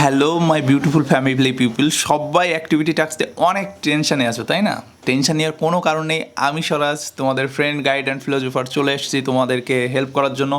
Hello my beautiful family people, সবাই activity টাস্কে অনেক টেনশানে আছো, তাই না? টেনশন নেওয়ার কোনো কারণ নেই। আমি স্বরাজ, তোমাদের ফ্রেন্ড, গাইড অ্যান্ড ফিলোসফার, চলে এসেছি তোমাদেরকে হেল্প করার জন্য।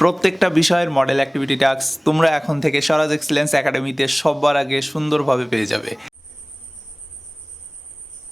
প্রত্যেকটা বিষয়ের মডেল অ্যাক্টিভিটি টাস্ক তোমরা এখন থেকে স্বরাজ এক্সেলেন্স একাডেমিতে সবার আগে সুন্দরভাবে পেয়ে যাবে।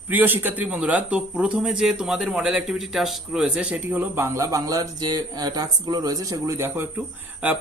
প্রিয় শিক্ষার্থী বন্ধুরা, তো প্রথমে যে তোমাদের মডেল অ্যাক্টিভিটি টাস্ক রয়েছে সেটি হলো বাংলার যে টাস্কগুলো রয়েছে সেগুলি দেখো একটু।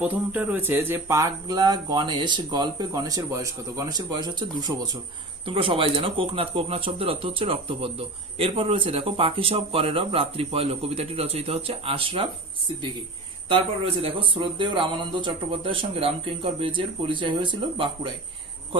প্রথমটা রয়েছে যে পাগলা গণেশ গল্পে গণেশের বয়স কত? গণেশের বয়স হচ্ছে 200 বছর। তোমরা সবাই জানো কোকনাথ শব্দের অর্থ হচ্ছে রক্তপদ্ম। এরপর রয়েছে দেখো পাখি সব করে রব রাত্রি পয়লো, কবিতাটি রচয়িতা হচ্ছে আশরাফ সিদ্দিকী। তারপর রয়েছে দেখো শ্রদ্ধেয় রামানন্দ চট্টোপাধ্যায়ের সঙ্গে রামকিঙ্কর বেজের পরিচয় হয়েছিল বাঁকুড়ায়।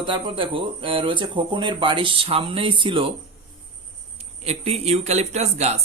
তারপর দেখো রয়েছে খোকনের বাড়ির সামনেই ছিল একটি ইউক্যালিপটাস গাছ।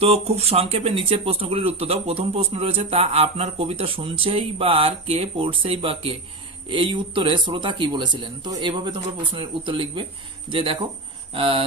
তো খুব সংক্ষেপে নিচের প্রশ্নগুলির উত্তর দাও। প্রথম প্রশ্ন রয়েছে তা আপনার কবিতা শুনছেই বা আর কে, পড়ছেই বা কে? এই উত্তরে শ্রোতা কি বলেছিলেন? তো এইভাবে তোমরা প্রশ্নের উত্তর লিখবে। যে দেখো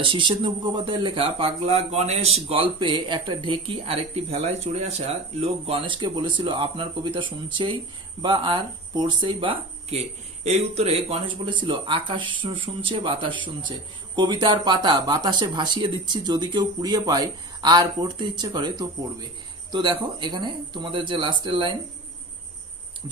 শীর্ষেন্দু মুখোপাধ্যায়ের লেখা পাগলা গণেশ গল্পে একটা ঢেকি আর একটি ভেলায় চড়ে আসা লোক গণেশকে বলেছিল আপনার কবিতা শুনছেই বা আর পড়ছেই বা কে? এই উত্তরে গণেশ বলেছিল আকাশ শুনছে বাতাস শুনছে, কবিতার পাতা বাতাসে ভাসিয়ে দিচ্ছি, যদি কেউ কুড়িয়ে পায় আর পড়তে ইচ্ছে করে তো পড়বে। তো দেখো এখানে তোমাদের যে লাস্টের লাইন,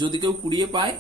যদি কেউ কুড়িয়ে পায়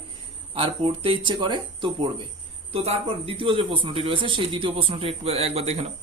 আর পড়তে ইচ্ছে করে তো পড়বে। তো তারপর দ্বিতীয় যে প্রশ্নটি রয়েছে সেই দ্বিতীয় প্রশ্নটি একবার দেখে নাও।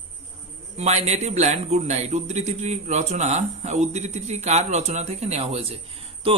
My native land good night উদ্ধৃতিটি কার রচনা থেকে নেওয়া হয়েছে? তো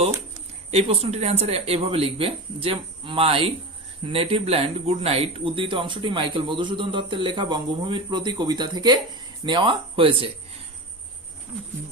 এই প্রশ্নটির অ্যান্সার এভাবে লিখবে যে মাই নেটিভ ল্যান্ড গুড নাইট উদ্ধৃত অংশটি মাইকেল মধুসূদন দত্তের লেখা বঙ্গভূমির প্রতি কবিতা থেকে নেওয়া হয়েছে।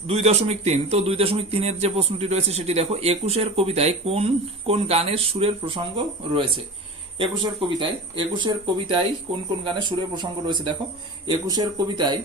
2.3। তো 2.3-এর যে প্রশ্নটি রয়েছে সেটি দেখো, একুশের কবিতায় কোন কোন গানের সুরের প্রসঙ্গ রয়েছে? একুশের কবিতায় কোন কোন গানের সুরের প্রসঙ্গ রয়েছে? দেখো একুশের কবিতায়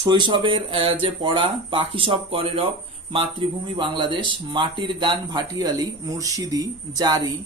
শৈশবের যে পড়া, পাখি সব করে রব, মাতৃভূমি বাংলাদেশ, মাটির গান ভাটিয়ালি, মুর্শিদি, জারি,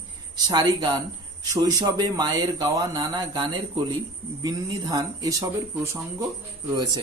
সারি গান, শৈশবে মায়ের গাওয়া নানা গানের কলি, বিন্নি ধান এসবের প্রসঙ্গ রয়েছে।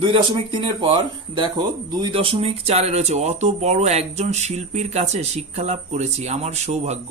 2.3-এর পর দেখো 2.4-এ রয়েছে অত বড় একজন শিল্পীর কাছে শিক্ষা লাভ করেছি, আমার সৌভাগ্য,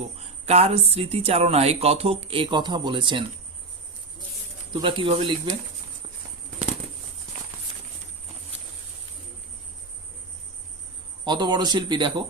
কার স্মৃতিচারণায় কথক এ কথা বলেছেন? তোমরা কিভাবে লিখবে? অত বড় শিল্পী, দেখো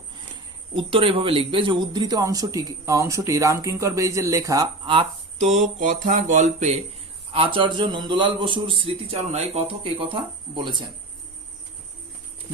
উত্তর এভাবে লিখবে যে উদ্ধৃত অংশটি রামকিঙ্কর বেইজের লেখা আত্মকথা গল্পে আচার্য নন্দলাল বসুর স্মৃতিচারণায় কথক এ কথা বলেছেন।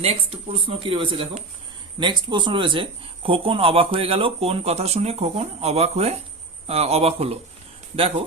নেক্সট প্রশ্ন কি রয়েছে দেখো, নেক্সট প্রশ্ন রয়েছে খোকন অবাক হয়ে গেল, কোন কথা শুনে খোকন অবাক হলো? দেখো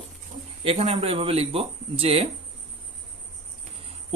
এখানে আমরা এভাবে লিখব যে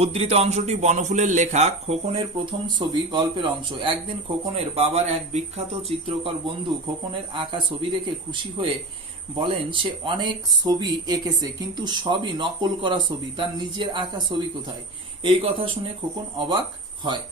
উদ্ধৃত অংশটি বনফুলের লেখা খোকনের প্রথম ছবি গল্পের অংশ। একদিন খোকনের বাবার এক বিখ্যাত চিত্রকর বন্ধু খোকনের আঁকা ছবি দেখে খুশি হয়ে বলেন সে অনেক ছবি এঁকেছে কিন্তু সবই নকল করা ছবি, তার নিজের আঁকা ছবি কোথায়? এই কথা শুনে খোকন অবাক হয়।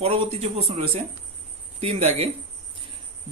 পরবর্তী যে প্রশ্ন রয়েছে 3 দাগে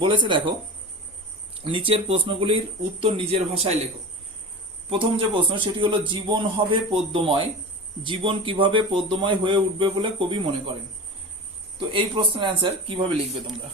বলেছে দেখো নিচের প্রশ্নগুলির উত্তর নিজের ভাষায় লেখো। প্রথম যে প্রশ্ন সেটি হলো জীবন হবে পদ্যময়, জীবন কিভাবে পদ্যময় হয়ে উঠবে বলে কবি মনে করেন? তো এই প্রশ্নের অ্যান্সার কিভাবে লিখবে তোমরা?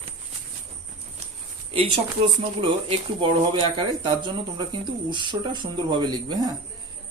এই সব প্রশ্নগুলো একটু বড় হবে আকারে, তার জন্য তোমরা কিন্তু উৎসটা সুন্দরভাবে লিখবে। হ্যাঁ,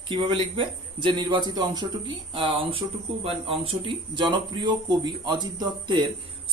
কিভাবে লিখবে? যে নির্বাচিত অংশটি জনপ্রিয় কবি অজিত দত্তের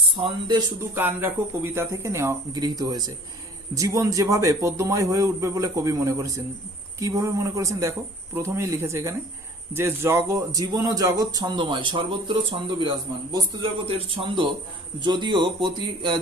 ছন্দে শুধু কান রাখো কবিতা থেকে গৃহীত হয়েছে। জীবন যেভাবে পদ্যময় হয়ে উঠবে বলে কবি মনে করেছেন। কিভাবে মনে করেছেন দেখো, প্রথমেই লিখেছে এখানে যে জীবন ও জগৎ ছন্দময়, সর্বত্র ছন্দ বিরাজমান। বস্তু জগতের ছন্দ যদিও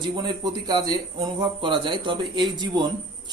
জীবনের প্রতি কাজে অনুভব করা যায়, তবে এই জীবন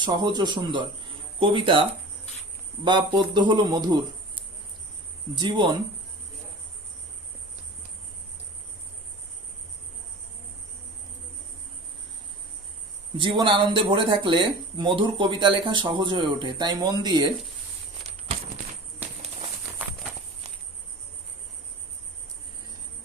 সহজ ও সুন্দর। কবিতা বা পদ্য হলো মধুর। জীবন আনন্দে ভরে থাকলে মধুর কবিতা লেখা সহজ হয়ে ওঠে। তাই মন দিয়ে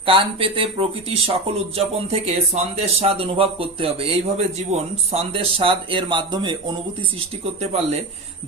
কান পেতে প্রকৃতির সকল উদযাপন থেকে ছন্দের স্বাদ অনুভব করতে হবে। এইভাবে জীবন ছন্দের স্বাদ এর মাধ্যমে অনুভূতি সৃষ্টি করতে পারলে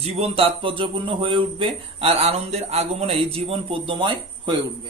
জীবন তাৎপর্যপূর্ণ হয়ে উঠবে আর আনন্দের আগমনেই জীবন পদ্যময় হয়ে উঠবে।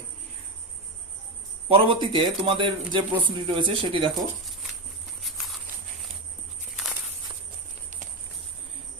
পরবর্তীতে তোমাদের যে প্রশ্নটি রয়েছে সেটি দেখো,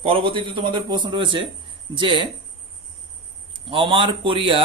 পরবর্তীতে তোমাদের প্রশ্ন রয়েছে যে অমার করিয়া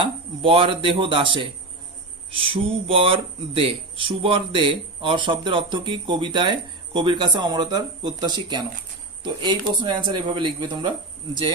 বর দেহ দাসে সুবর দে, সুবর দে শব্দের অর্থ কি? কবিতায় কবির কাছে অমরতার প্রত্যাশী কেন? তো এই প্রশ্নের অ্যান্সার এভাবে লিখবে তোমরা যে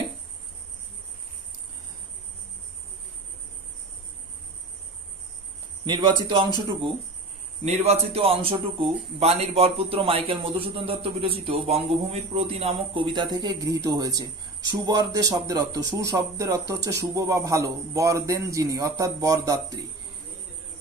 নির্বাচিত অংশটুকু বাণীর বরপুত্র মাইকেল মধুসূদন দত্ত বিরচিত বঙ্গভূমির প্রতি নামক কবিতা থেকে গৃহীত হয়েছে। সুবর দে শব্দের অর্থ, সু শব্দের অর্থ হচ্ছে শুভ বা ভালো, বর দেন যিনি অর্থাৎ বরদাত্রী।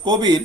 কবির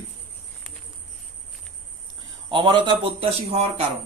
অমরতা প্রত্যাশী হওয়ার কারণ,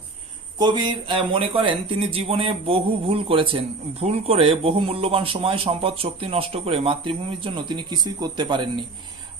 কবির মনে করেন তিনি জীবনে বহু ভুল করেছেন, ভুল করে বহু মূল্যবান সময় সম্পদ শক্তি নষ্ট করে মাতৃভূমির জন্য তিনি কিছুই করতে পারেননি।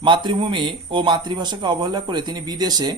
মাতৃভূমি ও মাতৃভাষাকে অবহেলা করে তিনি বিদেশে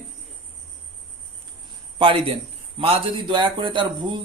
পাড়ি দেন। মা যদি দয়া করে তার ভুল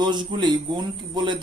দোষগুলি গুণ বলে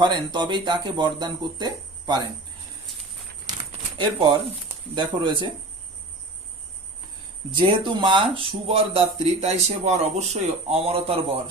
ধরেন তবেই তাকে বরদান করতে পারেন। এরপর দেখো রয়েছে যেহেতু মা সুবর দাত্রী তাই সে বর অবশ্যই অমরতার বর,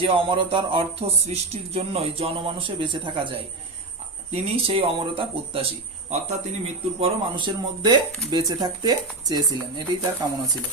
যে অমরতার অর্থ সৃষ্টির জন্যই জনমানুষে বেঁচে থাকা যায়, তিনি সেই অমরতা প্রত্যাশী, অর্থাৎ তিনি মৃত্যুর পরও মানুষের মধ্যে বেঁচে থাকতে চেয়েছিলেন, এটাই তার কামনা ছিল।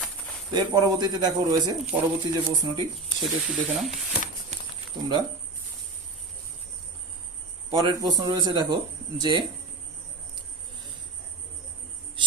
তো এর পরবর্তীতে দেখো রয়েছে পরবর্তী যে প্রশ্নটি সেটা একটু দেখে নাও তোমরা। পরের প্রশ্ন রয়েছে দেখো যে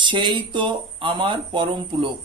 সেই তো আমার পরম পুলক,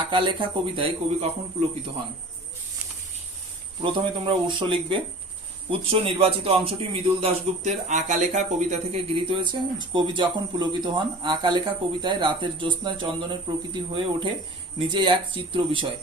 আঁকা লেখা কবিতায় কবি কখন পুলকিত হন? প্রথমে তোমরা উৎস লিখবে। উৎস নির্বাচিত অংশটি মৃদুল দাশগুপ্তের আঁকা লেখা কবিতা থেকে গৃহীত হয়েছে। কবি যখন পুলকিত হন, আঁকা লেখা কবিতায় রাতের জ্যোৎস্নায় চন্দনের প্রকৃতি হয়ে ওঠে নিজেই এক চিত্র বিষয়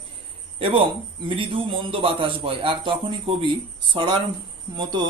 এবং মৃদু মন্দ বাতাস বয়, আর তখনই কবি ছড়ার মতো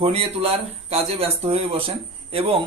ঘনিয়ে তোলার কাজে ব্যস্ত হয়ে বসেন এবং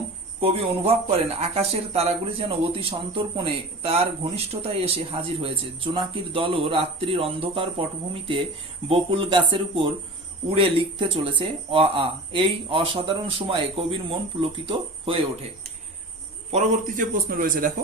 কবি অনুভব করেন আকাশের তারাগুলি যেন অতি সন্তর্পণে তার ঘনিষ্ঠতায় এসে হাজির হয়েছে। জোনাকির দলও রাত্রির অন্ধকার পটভূমিতে বকুল গাছের উপর উড়ে লিখতে চলেছে অ আ। এই অসাধারণ সময়ে কবির মন পুলকিত হয়ে ওঠে। পরবর্তী যে প্রশ্ন রয়েছে দেখো,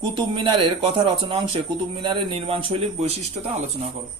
কুতুব মিনারের কথা রচনা অংশে কুতুব মিনারের নির্মাণ শৈলীর বৈশিষ্ট্যতা আলোচনা করো।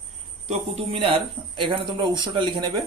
তো কুতুব মিনার, এখানে তোমরা উৎসটা লিখে নেবে।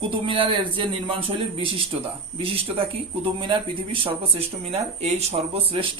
কুতুব মিনারের যে নির্মাণ শৈলীর বিশিষ্টতা কি? কুতুব মিনার পৃথিবীর সর্বশ্রেষ্ঠ মিনার। এই সর্বশ্রেষ্ঠ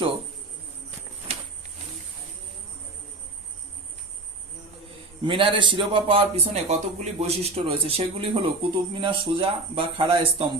মিনারের শিরোপা পাওয়ার পিছনে কতগুলি বৈশিষ্ট্য রয়েছে, সেগুলি হলো কুতুব মিনার সোজা বা খাড়া স্তম্ভ,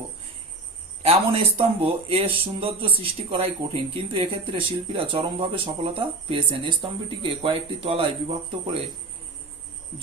এমন স্তম্ভ এর সৌন্দর্য সৃষ্টি করাই কঠিন, কিন্তু এক্ষেত্রে শিল্পীরা চরমভাবে সফলতা পেয়েছেন। স্তম্ভটিকে কয়েকটি তলায় বিভক্ত করে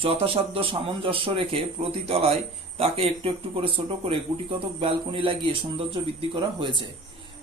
যথাসাধ্য সামঞ্জস্য রেখে প্রতি তলায় তাকে একটু একটু করে ছোট করে গুটিকতক ব্যালকনি লাগিয়ে সৌন্দর্য বৃদ্ধি করা হয়েছে।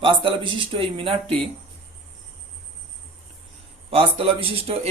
পাঁচতলা বিশিষ্ট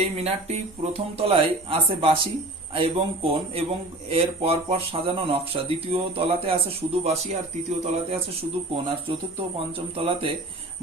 এই মিনারটি প্রথম তলায় আছে বাঁশি এবং কোণ এবং এর পরপর সাজানো নকশা, দ্বিতীয় তলাতে আছে শুধু বাঁশি আর তৃতীয় তলাতে আছে শুধু কোণ, আর চতুর্থ ও পঞ্চম তলাতে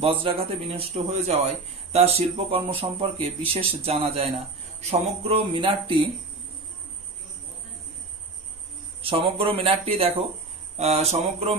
বজ্রাঘাতে বিনষ্ট হয়ে যাওয়ায় তার শিল্পকর্ম সম্পর্কে বিশেষ জানা যায় না। সমগ্র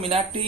মিনারটি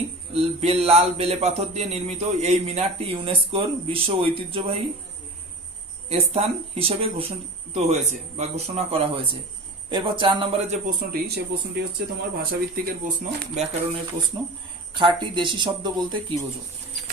লাল বেলে পাথর দিয়ে নির্মিত। এই মিনারটি ইউনেস্কোর বিশ্ব ঐতিহ্যবাহী স্থান হিসেবে ঘোষিত হয়েছে বা ঘোষণা করা হয়েছে। এরপর 4 নম্বরের যে প্রশ্নটি, সেই প্রশ্নটি হচ্ছে তোমার ভাষাভিত্তিকের প্রশ্ন, ব্যাকরণের প্রশ্ন। খাঁটি দেশি শব্দ বলতে কি বোঝো?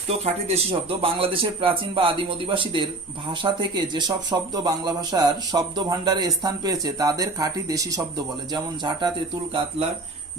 তো খাঁটি দেশি শব্দ বাংলাদেশের প্রাচীন বা আদিম অধিবাসীদের ভাষা থেকে যেসব শব্দ বাংলা ভাষার শব্দ ভাণ্ডারে স্থান পেয়েছে তাদের খাঁটি দেশি শব্দ বলে। যেমন ঝাঁটা, তেঁতুল, কাতলা,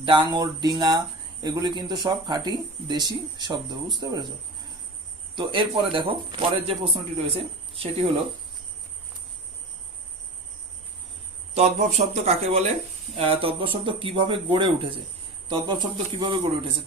ডাঙর, ডিঙা, এগুলি কিন্তু সব খাঁটি দেশি শব্দ। বুঝতে পেরেছো? তো এরপরে দেখো পরের যে প্রশ্নটি রয়েছে সেটি হলো তদ্ভব শব্দ কাকে বলে? তদ্ভব শব্দ কিভাবে গড়ে উঠেছে?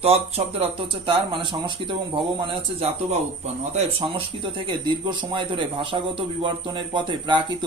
তৎ শব্দের অর্থ হচ্ছে তার, মানে সংস্কৃত, এবং ভব মানে হচ্ছে জাত বা উৎপন্ন। অতএব সংস্কৃত থেকে দীর্ঘ সময় ধরে ভাষাগত বিবর্তনের পথে প্রাকৃত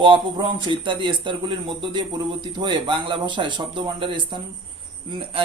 ও অপভ্রংশ ইত্যাদি স্তরগুলির মধ্য দিয়ে পরিবর্তিত হয়ে বাংলা ভাষায় শব্দ ভাণ্ডারের স্থান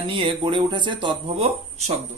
নিয়ে গড়ে উঠেছে তদ্ভব শব্দ।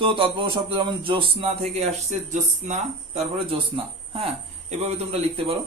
তো তদ্ভব শব্দ যেমন জ্যোৎস্না থেকে আসছে জ্যোৎস্না, তারপরে জ্যোৎস্না, হ্যাঁ, এভাবে তোমরা লিখতে পারো।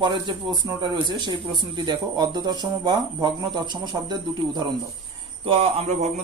পরের যে প্রশ্নটা রয়েছে সেই প্রশ্নটি দেখো, অর্ধ তৎসম বা ভগ্ন তৎসম শব্দের দুটি উদাহরণ দাও। তো আমরা ভগ্ন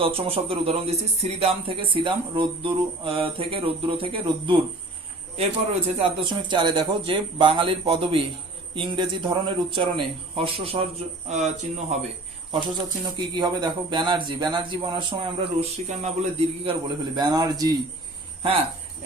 তৎসম শব্দের উদাহরণ দিচ্ছি। শ্রীদাম থেকে শ্রীদাম, রোদ্দুর থেকে রোদ্দুর। এরপর রয়েছে 4.4 দেখো যে বাঙালির পদবী ইংরেজি ধরনের উচ্চারণে হর্ষস্বর চিহ্ন হবে। হর্ষস্বর চিহ্ন কি কি হবে দেখো, ব্যানার্জি, ব্যানার্জি বলার সময় আমরা রস্বীকার না বলে দীর্ঘিকার বলে ফেলি, ব্যানার্জি। হ্যাঁ,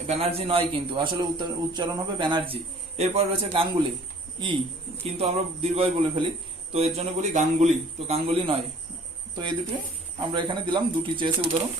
ব্যানার্জি নয় কিন্তু আসলে উচ্চারণ হবে ব্যানার্জি। এরপর রয়েছে গাঙ্গুলি, ই কিন্তু আমরা দীর্ঘই বলে ফেলি, তো এর জন্য বলি গাঙ্গুলি, তো গাঙ্গুলি নয়। তো এই দুটি আমরা এখানে দিলাম, দুটি চেয়েছে উদাহরণ।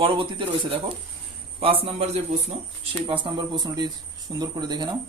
পরবর্তীতে রয়েছে দেখো 5 নম্বর যে প্রশ্ন, সেই 5 নম্বর প্রশ্নটি সুন্দর করে দেখে নাও।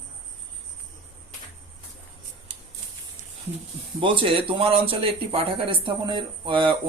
বলছে তোমার অঞ্চলে একটি পাঠাগার স্থাপনের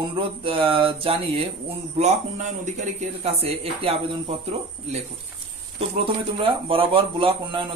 অনুরোধ জানিয়ে ব্লক উন্নয়ন অধিকারিকের কাছে একটি আবেদনপত্র লেখো। তো প্রথমে তোমরা বরাবর ব্লক উন্নয়ন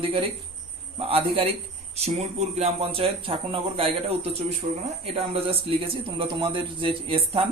আধিকারিক শিমুলপুর গ্রাম পঞ্চায়েত, ঠাকুরনগর, গাইঘাটা, উত্তর 24 পরগনা, এটা আমরা জাস্ট লিখেছি। তোমরা তোমাদের যে স্থান,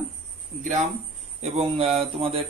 গ্রাম এবং তোমাদের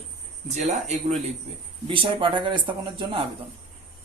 জেলা এগুলো লিখবে। বিষয় পাঠাগার স্থাপনের জন্য আবেদন।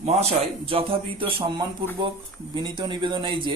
মহাশয়, যথাবিহিত সম্মানপূর্বক বিনীত নিবেদন এই যে,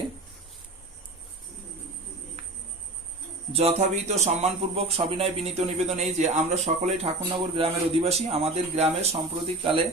যথাবিহিত সম্মানপূর্বক সবিনয় বিনীত নিবেদন এই যে আমরা সকলেই ঠাকুরনগর গ্রামের অধিবাসী। আমাদের গ্রামের সাম্প্রতিককালে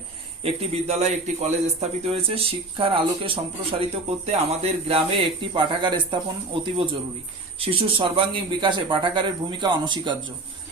একটি বিদ্যালয়, একটি কলেজ স্থাপিত হয়েছে। শিক্ষার আলোকে সম্প্রসারিত করতে আমাদের গ্রামে একটি পাঠাগার স্থাপন অতীব জরুরি। শিশুর সর্বাঙ্গীন বিকাশে পাঠাগারের ভূমিকা অনস্বীকার্য।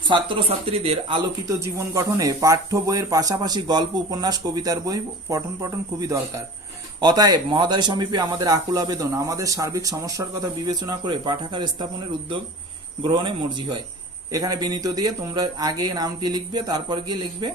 ছাত্রছাত্রীদের আলোকিত জীবন গঠনে পাঠ্য বইয়ের পাশাপাশি গল্প, উপন্যাস, কবিতার বই পঠন খুবই দরকার। অতএব মহোদয় সমীপে আমাদের আকুল আবেদন, আমাদের সার্বিক সমস্যার কথা বিবেচনা করে পাঠাগার স্থাপনের উদ্যোগ গ্রহণে মর্জি হয়। এখানে বিনীত দিয়ে তোমরা আগে নামটি লিখবে, তারপর গিয়ে লিখবে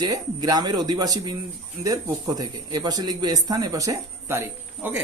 যে গ্রামের অধিবাসী বৃন্দের পক্ষ থেকে, এপাশে লিখবে স্থান, এপাশে তারিখ। ওকে,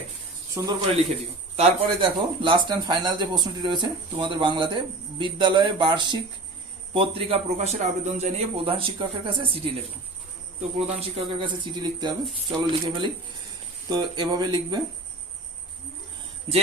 সুন্দর করে লিখে দিও। তারপরে দেখো লাস্ট অ্যান্ড ফাইনাল যে প্রশ্নটি রয়েছে তোমাদের বাংলাতে, বিদ্যালয়ে বার্ষিক পত্রিকা প্রকাশের আবেদন জানিয়ে প্রধান শিক্ষকের কাছে চিঠি লেখো। তো প্রধান শিক্ষকের কাছে চিঠি লিখতে হবে, চলো লিখে ফেলি। তো এভাবে লিখবে যে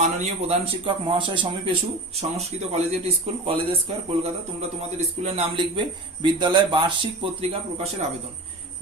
মাননীয় প্রধান শিক্ষক মহাশয় সমীপেশু, Sanskrit collegiate school, college square, Kolkata. তোমরা তোমাদের স্কুলের নাম লিখবে। বিদ্যালয়ে বার্ষিক পত্রিকা প্রকাশের আবেদন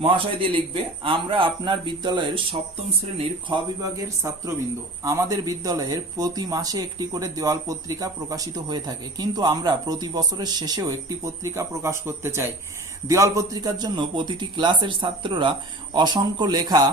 মহাশয় দিয়ে লিখবে, আমরা আপনার বিদ্যালয়ের 7ম শ্রেণীর খ বিভাগের ছাত্রবৃন্দ। আমাদের বিদ্যালয়ের প্রতি মাসে একটি করে দেওয়াল পত্রিকা প্রকাশিত হয়ে থাকে, কিন্তু আমরা প্রতি বছরের শেষেও একটি পত্রিকা প্রকাশ করতে চাই। দেওয়াল পত্রিকার জন্য প্রতিটি ক্লাসের ছাত্ররা অসংখ্য লেখা,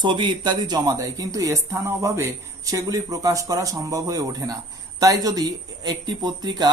ছবি ইত্যাদি জমা দেয়, কিন্তু স্থান অভাবে সেগুলি প্রকাশ করা সম্ভব হয়ে ওঠে না। তাই যদি একটি পত্রিকা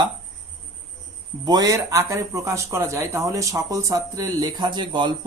বইয়ের আকারে প্রকাশ করা যায়, তাহলে সকল ছাত্রের লেখা যে গল্প,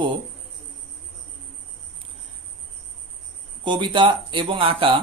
কবিতা এবং আঁকা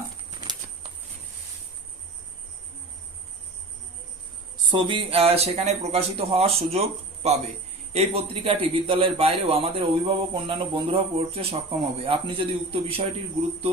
ছবি সেখানে প্রকাশিত হওয়ার সুযোগ পাবে। এই পত্রিকাটি বিদ্যালয়ের বাইরেও আমাদের অভিভাবক, অন্যান্য বন্ধুরাও পড়তে সক্ষম হবে। আপনি যদি উক্ত বিষয়টির গুরুত্ব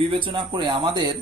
বিবেচনা করে আমাদের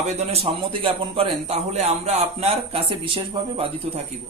আবেদনে সম্মতি জ্ঞাপন করেন, তাহলে আমরা আপনার কাছে বিশেষভাবে বাধিত থাকিব।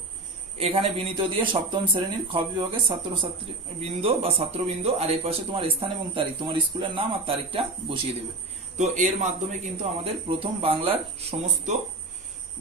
এখানে বিনীত দিয়ে 7ম শ্রেণীর খ বিভাগের ছাত্রছাত্রীবৃন্দ বা ছাত্রবৃন্দ, আর এই পাশে তোমার স্থান এবং তারিখ, তোমার স্কুলের নাম আর তারিখটা বসিয়ে দেবে। তো এর মাধ্যমে কিন্তু আমাদের প্রথম বাংলার সমস্ত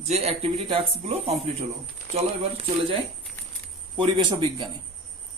যে অ্যাক্টিভিটি টাস্কগুলো কমপ্লিট হলো। চলো এবার চলে যাই পরিবেশ বিজ্ঞানে।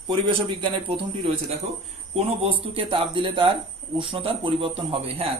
পরিবেশ বিজ্ঞানের প্রথমটি রয়েছে দেখো, কোনো বস্তুকে তাপ দিলে তার উষ্ণতার পরিবর্তন হবে। হ্যাঁ,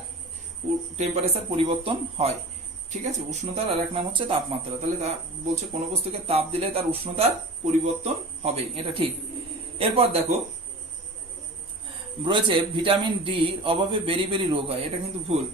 টেম্পারেচার পরিবর্তন হয়, ঠিক আছে। উষ্ণতার আর এক নাম হচ্ছে তাপমাত্রা। তাহলে বলছে কোনো বস্তুকে তাপ দিলে তার উষ্ণতার পরিবর্তন হবে, এটা ঠিক। এরপর দেখো রয়েছে ভিটামিন ডি অভাবে বেরি রোগ হয়, এটা কিন্তু ভুল।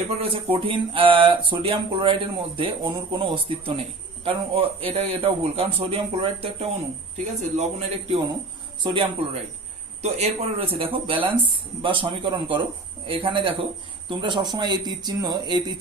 এরপর রয়েছে কঠিন সোডিয়াম ক্লোরাইডের মধ্যে অণুর কোনো অস্তিত্ব নেই, কারণ এটাও ভুল, কারণ সোডিয়াম ক্লোরাইড তো একটা অণু, ঠিক আছে, লবণের একটি অণু সোডিয়াম ক্লোরাইড। তো এরপরে রয়েছে দেখো ব্যালেন্স বা সমীকরণ করো। এখানে দেখো তোমরা সবসময় এই তীর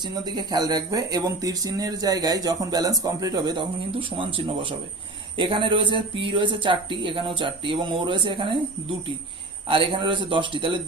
চিহ্ন দিকে খেয়াল রাখবে, এবং তীর চিহ্নের জায়গায় যখন ব্যালেন্স কমপ্লিট হবে তখন কিন্তু সমান চিহ্ন বসাবে। এখানে রয়েছে পি রয়েছে 4টি, এখানেও 4টি, এবং ও রয়েছে এখানে 2টি, আর এখানে রয়েছে 10টি। তাহলে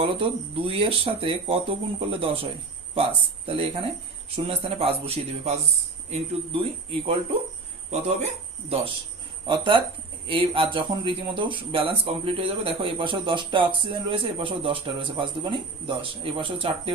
বলতো 2 এর সাথে কত গুণ করলে 10 হয়? 5। তাহলে এখানে শূন্য স্থানে 5 বসিয়ে দিবে। 5 × 2 = কত হবে? 10। অর্থাৎ এই আর যখন রীতিমতো ব্যালেন্স কমপ্লিট হয়ে যাবে, দেখো এই পাশেও 10টা অক্সিজেন রয়েছে, এই পাশেও 10টা রয়েছে, 5 দুগুণে 10। এই পাশেও 4টে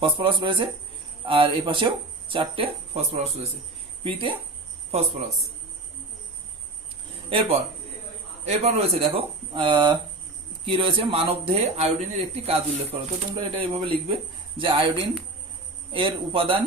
ফসফরাস রয়েছে, আর এই পাশেও 4টে ফসফরাস রয়েছে, পিতে ফসফরাস। এরপর রয়েছে দেখো কি রয়েছে, মানবদেহে আয়োডিনের একটি কাজ উল্লেখ করো। তো তোমরা এটা এইভাবে লিখবে যে আয়োডিন এর উপাদান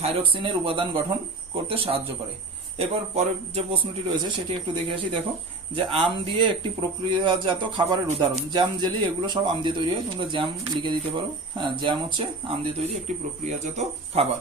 থাইরক্সিনের উপাদান গঠন করতে সাহায্য করে। এরপর পরের যে প্রশ্নটি রয়েছে সেটি একটু দেখে আসি। দেখো যে আম দিয়ে একটি প্রক্রিয়াজাত খাবারের উদাহরণ, জ্যাম, জেলি, এগুলো সব আম দিয়ে তৈরি হয়। তোমরা জ্যাম লিখে দিতে পারো। হ্যাঁ, জ্যাম হচ্ছে আম দিয়ে তৈরি একটি প্রক্রিয়াজাত খাবার।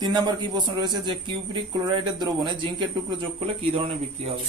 3 নম্বর কি প্রশ্ন রয়েছে যে কিউপ্রিক ক্লোরাইডের দ্রবণে জিঙ্কের টুকরো যোগ করলে কি ধরনের বিক্রিয়া হবে।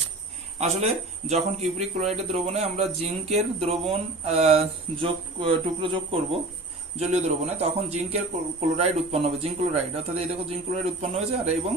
আসলে যখন কিউপ্রিক ক্লোরাইডের দ্রবণে আমরা জিঙ্কের দ্রবণ টুকরো যোগ করব জলীয় দ্রবণে, তখন জিঙ্কের ক্লোরাইড উৎপন্ন হবে, জিঙ্ক ক্লোরাইড। অর্থাৎ এই দেখো জিঙ্ক ক্লোরাইড উৎপন্ন হয়েছে। আর এবং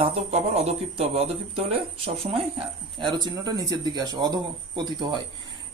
ধাতব কপার অধক্ষিপ্ত হবে। অধক্ষিপ্ত হলে সবসময় অ্যারো চিহ্নটা নিচের দিকে আসে, অধপতিত হয়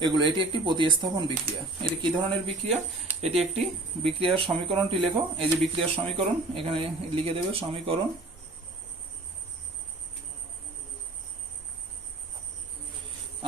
এগুলো। এটি একটি প্রতিস্থাপন বিক্রিয়া। এটি কি ধরনের বিক্রিয়া? এটি একটি বিক্রিয়ার সমীকরণটি লেখো। এই যে বিক্রিয়ার সমীকরণ এখানে লিখে দেবে, সমীকরণ।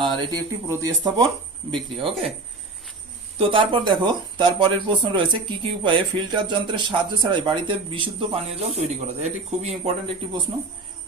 আর এটি একটি প্রতিস্থাপন বিক্রিয়া। ওকে, তো তারপর দেখো তারপরের প্রশ্ন রয়েছে কি কি উপায়ে ফিল্টার যন্ত্রের সাহায্য ছাড়াই বাড়িতে বিশুদ্ধ পানীয় জল তৈরি করা যায়। এটি খুবই ইম্পর্টেন্ট একটি প্রশ্ন,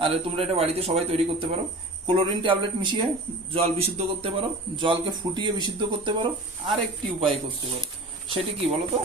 আর তোমরা এটা বাড়িতে সবাই তৈরি করতে পারো। ক্লোরিন ট্যাবলেট মিশিয়ে জল বিশুদ্ধ করতে পারো, জলকে ফুটিয়ে বিশুদ্ধ করতে পারো, আর একটি উপায় করতে পারো। সেটি কি বলো তো,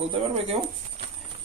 বলতে পারবে কেউ?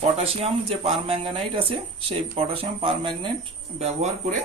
পটাশিয়াম যে পারম্যাঙ্গানাইট আছে, সেই পটাশিয়াম পারম্যাঙ্গানেট ব্যবহার করে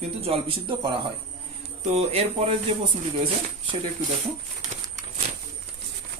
কিন্তু জল বিশুদ্ধ করা হয়। তো এরপরের যে প্রশ্নটি রয়েছে সেটা একটু দেখো।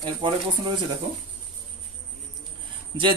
এরপরের প্রশ্ন রয়েছে দেখো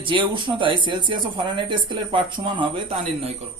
যে উষ্ণতায় সেলসিয়াস ও ফারেনহাইট স্কেলের পাঠ সমান হবে তা নির্ণয় করো।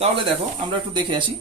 তাহলে দেখো আমরা একটু দেখে আসি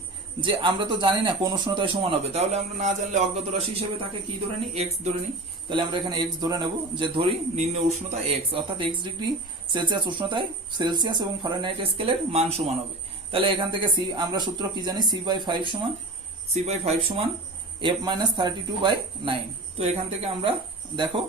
যে আমরা তো জানি না কোন উষ্ণতায় সমান হবে। তাহলে আমরা না জানলে অজ্ঞাত রাশি হিসেবে তাকে কি ধরে নিই? এক্স ধরে নিই। তাহলে আমরা এখানে এক্স ধরে নেব, যে ধরি নির্ণয় উষ্ণতা এক্স, অর্থাৎ এক্স ডিগ্রি সেলসিয়াস উষ্ণতায় সেলসিয়াস এবং ফারেনহাইট স্কেলের মান সমান হবে। তাহলে এখান থেকে সি আমরা সূত্র কি জানি? c/5 সমান f-32/9। তো এখান থেকে আমরা দেখো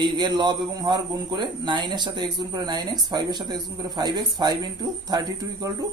এই এর লব এবং হর গুণ করে 9 এর সাথে x গুণ করে 9x, 5 এর সাথে x গুণ করে 5x, 5 × 32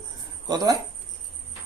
কত হয়?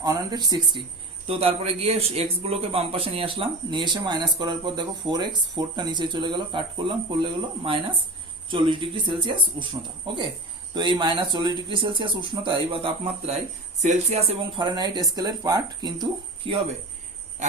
160। তো তারপরে গিয়ে x গুলোকে বাম পাশে নিয়ে আসলাম, নিয়ে এসে মাইনাস করার পর দেখো 4x, 4টা নিচে চলে গেল, কাট করলাম, করলে গেল -40 ডিগ্রি সেলসিয়াস উষ্ণতা। ওকে, তো এই -40 ডিগ্রি সেলসিয়াস উষ্ণতায় বা তাপমাত্রায় সেলসিয়াস এবং ফারেনহাইট স্কেলের পাঠ কিন্তু কি হবে?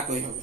একই হবে।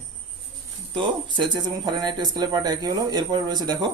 তো সেলসিয়াস এবং ফারেনহাইট স্কেলের পাঠ একই হলো। এরপরে রয়েছে দেখো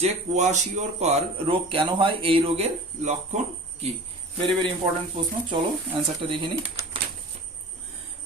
যে কোয়াশিওরকর রোগ কেন হয়, এই রোগের লক্ষণ কি? ভেরি ভেরি ইম্পর্টেন্ট প্রশ্ন। চলো অ্যান্সারটা দেখে নিই।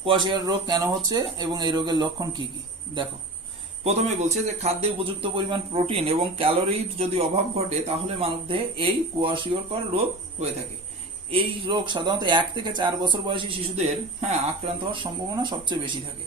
কোয়াশিওর রোগ কেন হচ্ছে এবং এই রোগের লক্ষণ কি কি? দেখো প্রথমে বলছে যে খাদ্যে উপযুক্ত পরিমাণ প্রোটিন এবং ক্যালোরির যদি অভাব ঘটে তাহলে মানবদেহে এই কোয়াশিওরকর রোগ হয়ে থাকে। এই রোগ সাধারণত 1 থেকে 4 বছর বয়সী শিশুদের আক্রান্ত হওয়ার সম্ভাবনা সবচেয়ে বেশি থাকে।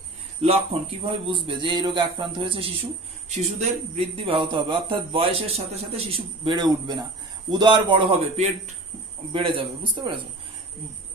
লক্ষণ কিভাবে বুঝবে যে এই রোগে আক্রান্ত হয়েছে শিশু? শিশুদের বৃদ্ধি ব্যাহত হবে, অর্থাৎ বয়সের সাথে সাথে শিশু বেড়ে উঠবে না, উদর বড় হবে, পেট বেড়ে যাবে, বুঝতে পেরেছো?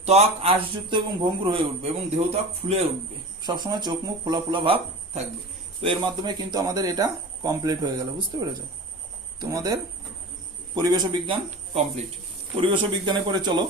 ত্বক আঁশযুক্ত এবং ভঙ্গুর হয়ে উঠবে এবং দেহ ত্বক ফুলে উঠবে, সবসময় চোখ মুখ ফোলা ফোলা ভাব থাকবে। তো এর মাধ্যমে কিন্তু আমাদের এটা কমপ্লিট হয়ে গেল, বুঝতে পেরেছো? তোমাদের পরিবেশ বিজ্ঞান কমপ্লিট। পরিবেশ বিজ্ঞানে পরে চলো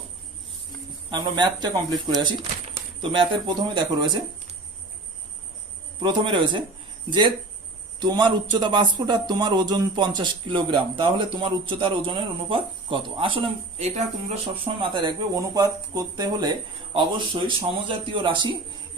আমরা ম্যাথটা কমপ্লিট করে আসি। তো ম্যাথের প্রথমে রয়েছে যে তোমার উচ্চতা 5 ফুট আর তোমার ওজন 50 কিলোগ্রাম, তাহলে তোমার উচ্চতার ওজনের অনুপাত কত? আসলে এটা তোমরা সবসময় মাথায় রাখবে, অনুপাত করতে হলে অবশ্যই সমজাতীয় রাশি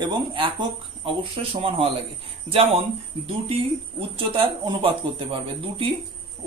এবং একক অবশ্যই সমান হওয়া লাগে। যেমন দুটি উচ্চতার অনুপাত করতে পারবে, দুটি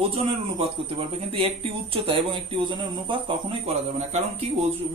ওজনের অনুপাত করতে পারবে, কিন্তু একটি উচ্চতা এবং একটি ওজনের অনুপাত কখনোই করা যাবে না। কারণ কি?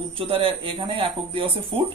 উচ্চতার এখানে একক দেওয়া আছে ফুট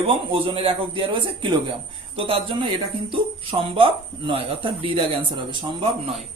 এবং ওজনের একক দেওয়া রয়েছে কিলোগ্রাম। তো তার জন্য এটা কিন্তু সম্ভব নয়, অর্থাৎ ডি দাগ অ্যান্সার হবে, সম্ভব নয়।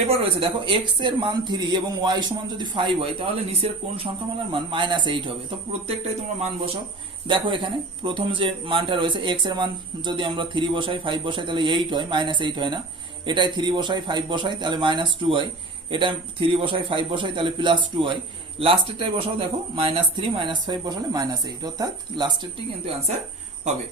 এরপর রয়েছে দেখো এক্স এর মান 3 এবং ওয়াই সমান যদি 5 হয় তাহলে নিচের কোন সংখ্যামালার মান -8 হবে? তো প্রত্যেকটাই তোমরা মান বসাও। দেখো এখানে প্রথম যে মানটা রয়েছে এক্স এর মান যদি আমরা 3 বসাই 5 বসাই তাহলে 8 হয়, -8 হয় না। এটাই 3 বসাই 5 বসাই তাহলে -2 হয়, এটা 3 বসাই 5 বসাই তাহলে +2 হয়। লাস্টেরটাই বসাও, দেখো -3 -5 বসালে -8, অর্থাৎ লাস্টেরটি কিন্তু অ্যান্সার হবে।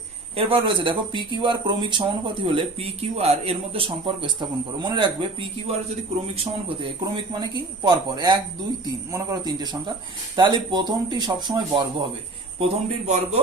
এরপর রয়েছে দেখো পি কিউ আর ক্রমিক সমানুপাতি হলে পি কিউ আর এর মধ্যে সম্পর্ক স্থাপন করো। মনে রাখবে পি কিউ আর যদি ক্রমিক সমানুপাতি হয়, ক্রমিক মানে কি? পরপর 1 2 3, মনে করো 3টে সংখ্যা, তাহলে প্রথমটি সবসময় বর্গ হবে, প্রথমটির বর্গ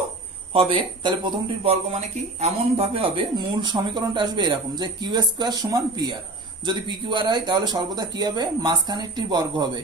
হবে। তাহলে প্রথমটির বর্গ মানে কি? এমন ভাবে হবে, মূল সমীকরণটা আসবে এরকম যে কিউ স্কয়ার সমান পি আর। যদি পি কিউ আর হয় তাহলে সর্বদা কি হবে? মাঝখানেরটির বর্গ হবে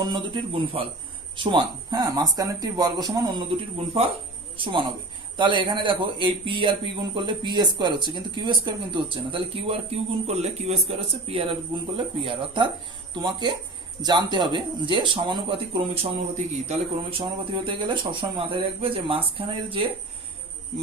অন্য দুটির গুণফল সমান। মাঝখানেরটির বর্গ সমান অন্য দুটির গুণফল সমান হবে। তাহলে এখানে দেখো এই পি আর পি গুণ করলে পি স্কয়ার হচ্ছে, কিন্তু কিউ স্কয়ার কিন্তু হচ্ছে না। তাহলে কিউ আর কিউ গুণ করলে কিউ স্কয়ার হচ্ছে, পি আর গুণ করলে পি আর। অর্থাৎ তোমাকে জানতে হবে যে সমানুপাতি ক্রমিক সমানুপাতি কি। তাহলে ক্রমিক সমানুপাতি হতে গেলে সবসময় মাথায় রাখবে যে মাঝখানের যে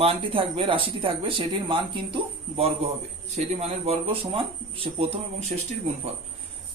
মানটি থাকবে, রাশিটি থাকবে, সেটির মান কিন্তু বর্গ হবে, সেটি মানের বর্গ সমান সে প্রথম এবং শেষটির গুণফল।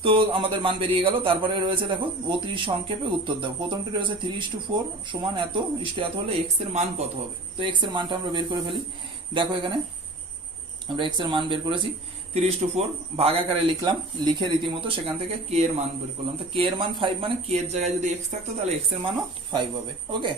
তো আমাদের মান বেরিয়ে গেল। তারপরে রয়েছে দেখো অতি সংক্ষেপে উত্তর দাও। প্রথমটি রয়েছে 3:4 সমান এত ইষ্ট এত হলে এক্স এর মান কত হবে। তো এক্স এর মানটা আমরা বের করে ফেলি। দেখো এখানে আমরা এক্স এর মান বের করেছি 3:4, ভাগ আকারে লিখলাম, লিখে রীতিমতো সেখান থেকে কে এর মান বের করলাম। তো কে এর মান 5 মানে কে এর জায়গায় যদি এক্স থাকতো তাহলে এক্স এর মানও 5 হবে। ওকে,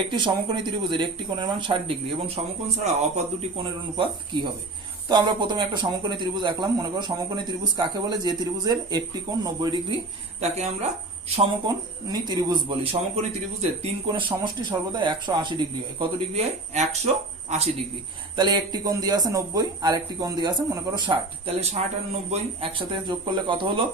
একটি সমকোণী ত্রিভুজের একটি কোণের মান 60 ডিগ্রি এবং সমকোণ ছাড়া অপর দুটি কোণের অনুপাত কি হবে। তো আমরা প্রথমে একটা সমকোণী ত্রিভুজ আঁকলাম। মনে করো সমকোণী ত্রিভুজ কাকে বলে? যে ত্রিভুজের একটি কোণ 90 ডিগ্রি তাকে আমরা সমকোণী ত্রিভুজ বলি। সমকোণী ত্রিভুজের তিন কোণের সমষ্টি সর্বদা 180 ডিগ্রি হয়। কত ডিগ্রি হয়? 180 ডিগ্রি। তাহলে একটি কোণ দিয়ে আছে 90 আর একটি কোণ দিয়ে আছে মনে করো 60। তাহলে 60 আর 90 একসাথে যোগ করলে কত হলো?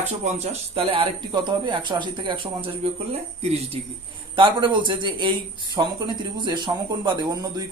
150। তাহলে আরেকটি কত হবে? 180 থেকে 150 বিয়োগ করলে 30 ডিগ্রি। তারপরে বলছে যে এই সমকোণী ত্রিভুজের সমকোণ বাদে অন্য দুই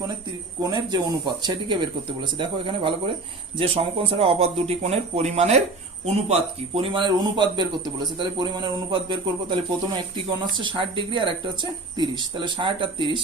কোণের যে অনুপাত সেটিকে বের করতে বলেছে। দেখো এখানে ভালো করে, যে সমকোণ ছাড়া অপর দুটি কোণের পরিমাণের অনুপাত কি, পরিমাণের অনুপাত বের করতে বলেছে। তাহলে পরিমাণের অনুপাত বের করবো। তাহলে প্রথমে একটি কোণ হচ্ছে 60 ডিগ্রি আর একটা হচ্ছে 30। তাহলে 60 আর 30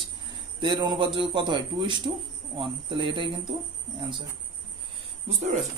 এর অনুপাত যদি কত হয়? 2:1। তাহলে এটাই কিন্তু অ্যান্সার। বুঝতে পেরেছো?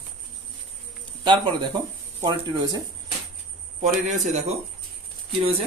তারপরে দেখো পরেরটি রয়েছে, দেখো কি রয়েছে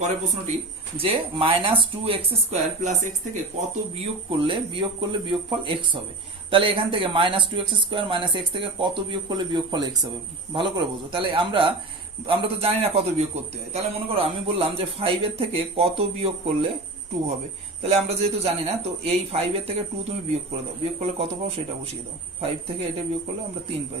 পরের প্রশ্নটি, যে -2x² প্লাস x থেকে কত বিয়োগ করলে বিয়োগফল x হবে। তাহলে এখান থেকে -2x² - x থেকে কত বিয়োগ করলে বিয়োগফল x হবে, ভালো করে বোঝো। তাহলে আমরা তো জানি না কত বিয়োগ করতে হয়। তাহলে মনে করো আমি বললাম যে 5 এর থেকে কত বিয়োগ করলে 2 হবে। তাহলে আমরা যেহেতু জানি না, তো এই 5 এর থেকে 2 তুমি বিয়োগ করে দাও। বিয়োগ করলে কত পাও সেটা বসিয়ে দাও। 5 থেকে এটা বিয়োগ করলে আমরা 3 পাই।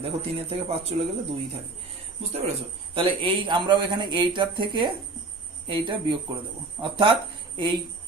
দেখো 3 এর থেকে 5 চলে গেলে 2 থাকে। বুঝতে পেরেছো? তাহলে আমরাও এখানে এইটার থেকে এইটা বিয়োগ করে দেবো, অর্থাৎ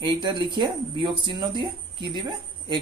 এইটা লিখে বিয়োগ চিহ্ন দিয়ে কি দিবে?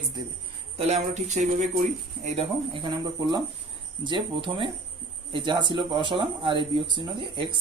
x দেবে। তাহলে আমরা ঠিক সেইভাবে করি। এই দেখো এখানে আমরা করলাম যে প্রথমে এই যা ছিল বসালাম আর এই বিয়োগ চিহ্ন দিয়ে x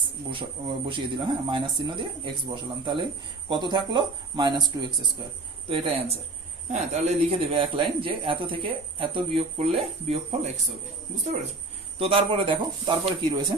বসিয়ে দিলাম, হ্যাঁ, মাইনাস চিহ্ন দিয়ে x বসালাম। তাহলে কত থাকলো? -2x²। তো এটা অ্যান্সার। হ্যাঁ, তাহলে লিখে দেবে এক লাইন যে এত থেকে এত বিয়োগ করলে বিয়োগফল x হবে। বুঝতে পেরেছো? তো তারপরে দেখো তারপরে কি রয়েছে।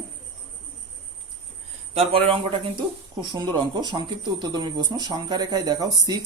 তারপরের অঙ্কটা কিন্তু খুব সুন্দর অঙ্ক, সংক্ষিপ্ত উত্তরদায়ী প্রশ্ন। সংখ্যা রেখায় দেখাও 6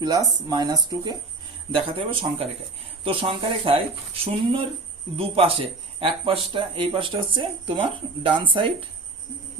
+ -2 কে দেখাতে হবে সংখ্যা রেখায়। তো সংখ্যা রেখায় শূন্যের দুপাশে এক পাশটা, এই পাশটা হচ্ছে তোমার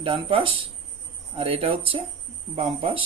ডান পাশ আর এটা হচ্ছে বাম পাশ,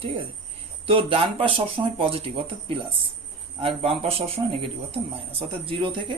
ঠিক আছে? তো ডান পাশ সবসময় পজিটিভ অর্থাৎ প্লাস, আর বাম পাশ সবসময় নেগেটিভ অর্থাৎ মাইনাস। অর্থাৎ 0 থেকে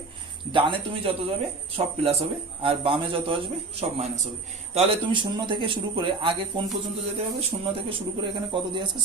ডানে তুমি যত যাবে সব প্লাস হবে আর বামে যত আসবে সব মাইনাস হবে। তাহলে তুমি 0 থেকে শুরু করে আগে কোন পর্যন্ত যেতে হবে? 0 থেকে শুরু করে এখানে কত দিয়ে আছে?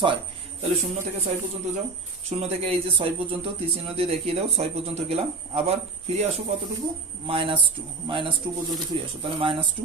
6। তাহলে 0 থেকে 6 পর্যন্ত যাও। 0 থেকে এই যে 6 পর্যন্ত তীরচিহ্ন দিয়ে দেখিয়ে দাও। 6 পর্যন্ত গেলাম, আবার ফিরে আসো কতটুকু? -2 পর্যন্ত ফিরে আসো। তাহলে -2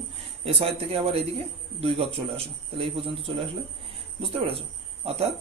এই 6 থেকে আবার এদিকে 2 গজ চলে আসো। তাহলে এই পর্যন্ত চলে আসলে। বুঝতে পেরেছো? অর্থাৎ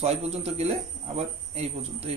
6 পর্যন্ত গেলে আবার এই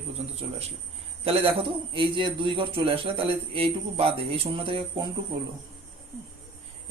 পর্যন্ত চলে আসলে। তাহলে দেখো তো এই যে 2 ঘর চলে আসলে, তাহলে এইটুকু বাদে এই 0 থেকে কোনটুকু হলো?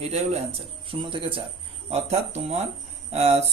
এইটাই হলো অ্যান্সার, 0 থেকে 4। অর্থাৎ তোমার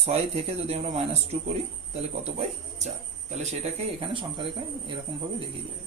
6 থেকে যদি আমরা -2 করি তাহলে কত পাই? 4। তাহলে সেটাকে এখানে সংখ্যা রেখায় এরকম ভাবে দেখিয়ে দেবে।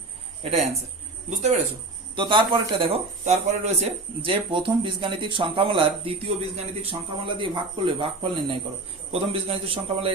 এটা অ্যান্সার। বুঝতে পেরেছো? তো তারপরেটা দেখো, তারপরে রয়েছে যে প্রথম বীজগাণিতিক সংখ্যামালার দ্বিতীয় বীজগাণিতিক সংখ্যামালা দিয়ে ভাগ করলে ভাগফল নির্ণয় করো। প্রথম বীজগাণিতিক সংখ্যামালা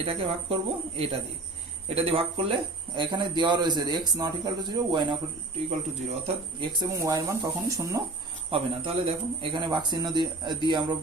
এটাকে ভাগ করব এটা দিয়ে ভাগ করলে এখানে দেওয়া রয়েছে x ≠ 0 y ≠ 0, অর্থাৎ x এবং y এর মান কখনোই শূন্য হবে না। তাহলে দেখো এখানে ভাগ চিহ্ন দিয়ে আমরা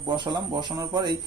বসানোর পর এই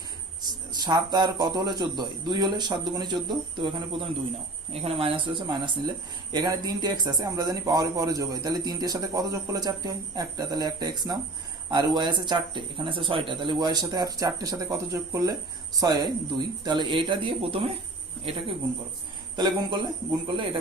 7 আর কত হলে 14 হয়? 2 হলে 7 × 14। তো এখানে প্রথমে 2 নাও, এখানে মাইনাস রয়েছে, মাইনাস নিলে এখানে 3টে x আছে, আমরা জানি পাওয়ারে যোগ হয়। তাহলে 3টের সাথে কত যোগ করলে 4টে হয়? একটা। তাহলে একটা x নাও। আর y আছে 4টে, এখানে আছে 6টা। তাহলে y এর সাথে আর 4টের সাথে কত যোগ করলে 6 হয়? 2। তাহলে এইটা দিয়ে প্রথমে এটাকে গুণ করো। তাহলে গুণ করলে এটা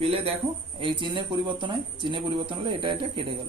পেলে দেখো এই চিহ্নের পরিবর্তন হয়। চিহ্নের পরিবর্তন হলে এটা কেটে গেল।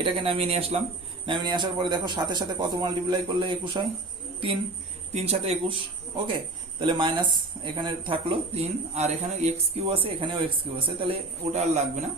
এটাকে নামিয়ে নিয়ে আসলাম। নামিয়ে নিয়ে আসার পরে দেখো সাথে সাথে কত মাল্টিপ্লাই করলে 21 হয়? 3। 3 সাথে 21। ওকে, তাহলে মাইনাস এখানে থাকলো 3, আর এখানে x³ আছে, এখানেও x³ আছে। তাহলে ওটা আর লাগবে না।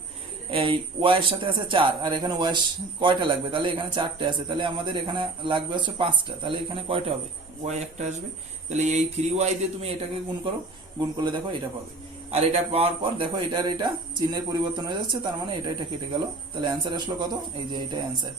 এই y এর সাথে আছে 4, আর এখানে y কয়টা লাগবে? তাহলে এখানে 4টে আছে। তাহলে আমাদের এখানে লাগবে হচ্ছে 5টা। তাহলে এখানে কয়টা হবে? y একটা আসবে। তাহলে এই 3y দিয়ে তুমি এটাকে গুণ করো। গুণ করলে দেখো এটা পাবে। আর এটা পাওয়ার পর দেখো এটা চিহ্নের পরিবর্তন হয়ে যাচ্ছে, তার মানে এটা কেটে গেল। তাহলে অ্যান্সার আসলো কত? এই যে এটা অ্যান্সার,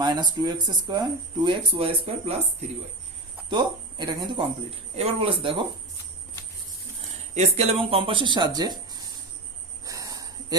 -2xy² + 3y। তো এটা কিন্তু কমপ্লিট। এবার বলেছে দেখো স্কেল এবং কম্পাসের সাহায্যে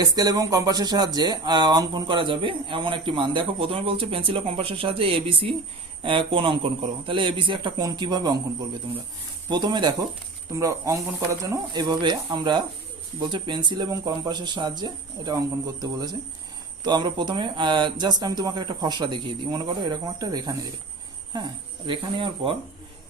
স্কেল এবং কম্পাসের সাহায্যে অঙ্কন করা যাবে এমন একটি মান। দেখো প্রথমে বলছে পেন্সিল ও কম্পাসের সাহায্যে এবিসি কোণ অঙ্কন করো। তাহলে এবিসি একটা কোণ কিভাবে অঙ্কন করবে তোমরা? প্রথমে দেখো তোমরা অঙ্কন করার জন্য এভাবে আমরা বলছে পেন্সিল এবং কম্পাসের সাহায্যে এটা অঙ্কন করতে বলেছে। তো আমরা প্রথমে জাস্ট আমি তোমাকে একটা খসড়া দেখিয়ে দিই। মনে করো এরকম একটা রেখা নেবে, হ্যাঁ, রেখা নেওয়ার পর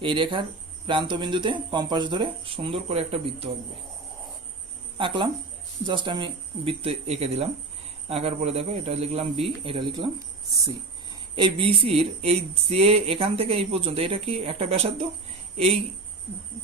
এই রেখার প্রান্তবিন্দুতে কম্পাস ধরে সুন্দর করে একটা বৃত্ত আঁকবে। আঁকলাম, জাস্ট আমি বৃত্ত এঁকে দিলাম। আঁকার পরে দেখো এটা লিখলাম বি, এটা লিখলাম সি। এই বিসির এই যে এখান থেকে এই পর্যন্ত এটা কি একটা ব্যাসার্ধ, এই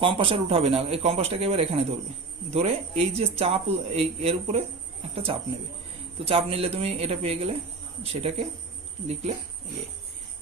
কম্পাস আর উঠাবে না, এই কম্পাসটাকে এবার এখানে ধরবে, ধরে এই যে চাপ এই এর উপরে একটা চাপ নেবে। তো চাপ নিলে তুমি এটা পেয়ে গেলে, সেটাকে লিখলে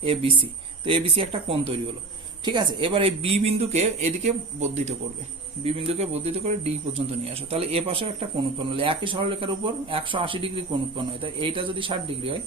এ বিসি। তো এ বিসি একটা কোণ তৈরি হলো, ঠিক আছে। এবার এই বি বিন্দুকে এদিকে বর্ধিত করবে, বি বিন্দুকে বর্ধিত করে ডি পর্যন্ত নিয়ে আসো। তাহলে এ পাশে একটা কোণ উৎপন্ন হলো, একই সরলরেখার উপর 180 ডিগ্রি কোণ উৎপন্ন হয়। তাই এইটা যদি 60 ডিগ্রি হয়,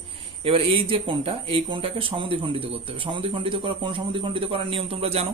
এবার এই যে কোণটা, এই কোণটাকে সমদ্বিখণ্ডিত করতে হবে। সমদ্বিখণ্ডিত করা, কোণ সমদ্বিখণ্ডিত করার নিয়ম তোমরা জানো।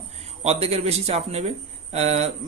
অর্ধেকের বেশি চাপ নেবে,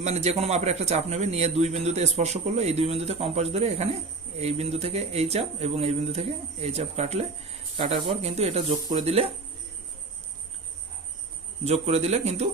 মানে যে কোনো মাপের একটা চাপ নেবে, নিয়ে দুই বিন্দুতে স্পর্শ করলো, এই দুই বিন্দুতে কম্পাস ধরে এখানে এই বিন্দু থেকে এই চাপ এবং এই বিন্দু থেকে এই চাপ কাটার পর কিন্তু এটা যোগ করে দিলে কিন্তু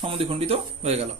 সমদ্বিখণ্ডিত হয়ে গেল।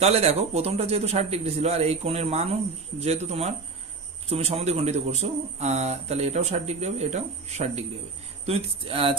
তাহলে দেখো প্রথমটা যেহেতু 60 ডিগ্রি ছিল, আর এই কোণের মানও যেহেতু তুমি সমদ্বিখণ্ডিত করছো, তাহলে এটাও 60 ডিগ্রি হবে, এটাও 60 ডিগ্রি হবে। তুমি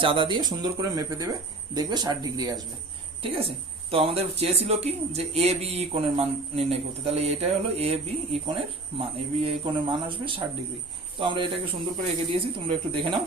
চাঁদা দিয়ে সুন্দর করে মেপে দেবে, দেখবে 60 ডিগ্রি আসবে, ঠিক আছে। তো আমাদের চেয়েছিল কি, যে এ বি ই কোণের মান নির্ণয় করতে। তাহলে এটাই হলো এ বি ই কোণের মান, এ বি ই কোণের মান আসবে 60 ডিগ্রি। তো আমরা এটাকে সুন্দর করে এঁকে দিয়েছি, তোমরা একটু দেখে নাও।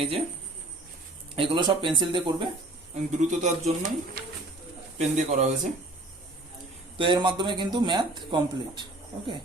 এই যে এগুলো সব পেন্সিল দিয়ে করবে, দ্রুততার জন্যই পেন দিয়ে করা হয়েছে। তো এর মাধ্যমে কিন্তু ম্যাথ কমপ্লিট। ওকে,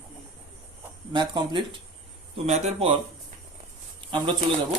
ম্যাথ কমপ্লিট। তো ম্যাথের পর আমরা চলে যাব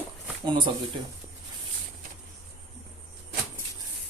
অন্য সাবজেক্টে।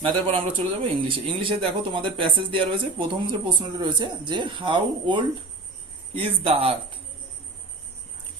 ম্যাথের পর আমরা চলে যাব ইংলিশে। ইংলিশে দেখো তোমাদের প্যাসেজ দেওয়া রয়েছে। প্রথম যে প্রশ্নটি রয়েছে যে how old is the earth.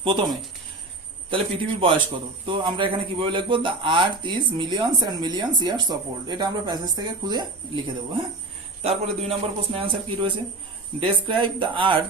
প্রথমে তাহলে পৃথিবীর বয়স কত? তো আমরা এখানে কিভাবে লিখবো? The earth is millions and millions years of old. এটা আমরা প্যাসেজ থেকে খুঁজে লিখে দেবো, হ্যাঁ। তারপরে 2 নম্বর প্রশ্নের অ্যান্সার কি রয়েছে? Describe the earth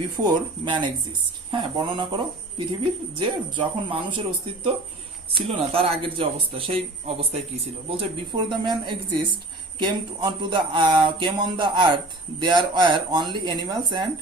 before man exist. হ্যাঁ, বর্ণনা করো পৃথিবীর যে যখন মানুষের অস্তিত্ব ছিল না, তার আগের যে অবস্থা, সেই অবস্থায় কি ছিল। বলছে before the man exist came on the earth there were only animals and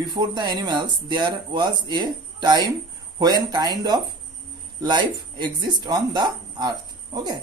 before the animals there was a time when kind of life exists on the earth. Okay,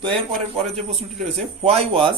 তো এর পরের যে প্রশ্নটি রয়েছে, why was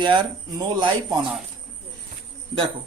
there no life on earth? দেখো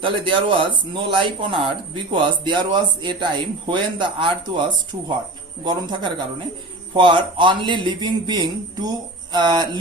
তাহলে there was no life on earth because there was a time when the earth was too hot, গরম থাকার কারণে, for only living being to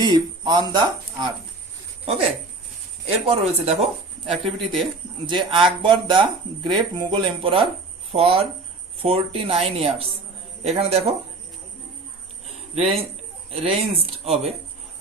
live on the earth. ওকে, এরপর রয়েছে দেখো অ্যাক্টিভিটিতে যে Akbar the great Mughal emperor for 49 years. এখানে দেখো রেঞ্জড হবে।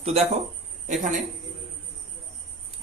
তো দেখো এখানে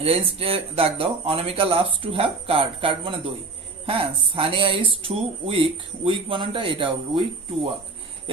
রেঞ্জড দাগ দাও। Anamika loves to have curd, curd মানে দই, হ্যাঁ। Sania is too weak, weak বানানটা এটা হবে, উইক টু ওয়াক।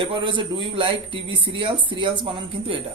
এরপর রয়েছে do you like TV serials, serials বানান কিন্তু এটা।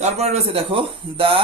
তারপরে রয়েছে দেখো দ্য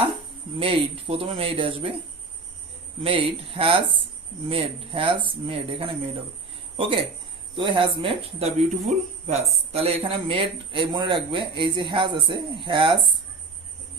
মেড, প্রথমে মেড আসবে, মেড হ্যাজ মেড, এখানে মেড হবে। ওকে, তো has made the beautiful vase. তাহলে এখানে মেড মনে রাখবে, এই যে হ্যাজ আছে, হ্যাজ,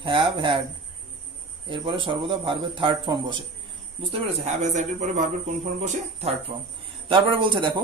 হ্যাভ, হ্যাড, এরপরে সর্বদা ভার্বের থার্ড ফর্ম বসে, বুঝতে পেরেছে? হ্যাভ হ্যাজ হ্যাড এর পরে ভার্বের কোন ফর্ম বসে? Third form. তারপরে বলছে দেখো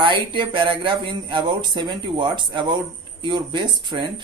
write a paragraph in about 70 words about your best friend,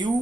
you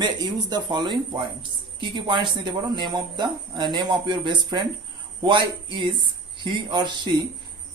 may use the following points. কি কি পয়েন্টস নিতে পারো? Name of your best friend, why is he or she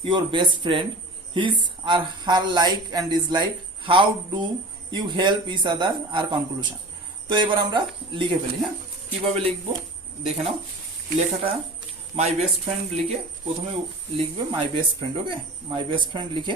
your best friend, his or her like and dislike, how do you help each other, আর conclusion. তো এবার আমরা লিখে ফেলি, হ্যাঁ। কিভাবে লিখবো দেখে নাও। লেখাটা মাই বেস্ট ফ্রেন্ড লিখে প্রথমে লিখবে my best friend. Okay, my best friend লিখে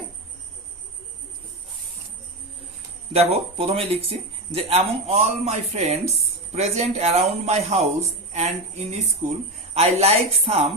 দেখো প্রথমে লিখছি যে among all my friends present around my house and in school, I like some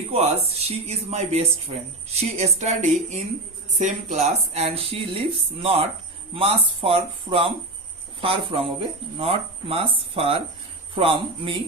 because she is my best friend. She study in same class and she lives not much far from me,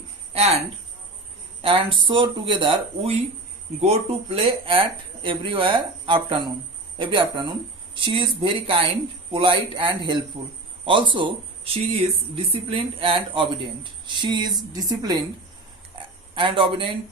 and so together we go to play at every afternoon. She is very kind, polite and helpful. Also, she is disciplined and obedient. She is disciplined and obedient.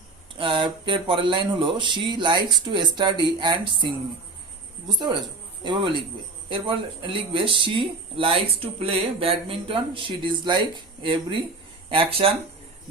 এর পরের line হলো she likes to study and sing. বুঝতে পেরেছো? এভাবে লিখবে। এরপর লিখবে she likes to play badminton. She dislike every action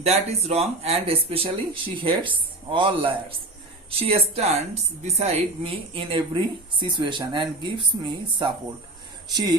that is wrong and especially she hates all liars. She stands beside me in every situation and gives me support. She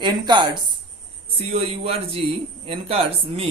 encourages encourages me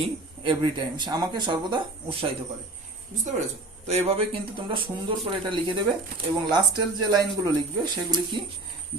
every time. সে আমাকে সর্বদা উৎসাহিত করে। বুঝতে পেরেছো? তো এভাবে কিন্তু তোমরা সুন্দর করে এটা লিখে দেবে এবং লাস্টের যে লাইনগুলো লিখবে সেগুলি কি,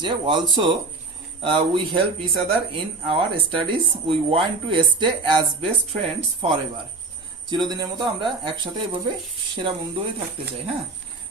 যে also we help each other in our studies, we want to stay as best friends for ever. চিরদিনের মতো আমরা একসাথে এভাবে সেরা বন্ধু হয়ে থাকতে চাই। হ্যাঁ,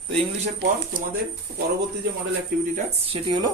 তো ইংলিশের পর তোমাদের পরবর্তী যে মডেল অ্যাক্টিভিটি টাস্ক সেটি হলো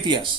ইতিহাস।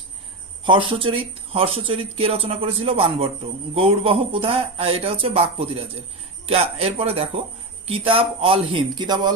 হর্ষচরিত কে রচনা করেছিল? বাণভট্ট। গৌড়বহ কোথায়? এটা হচ্ছে বাক্পতিরাজের। এরপরে দেখো কিতাব অল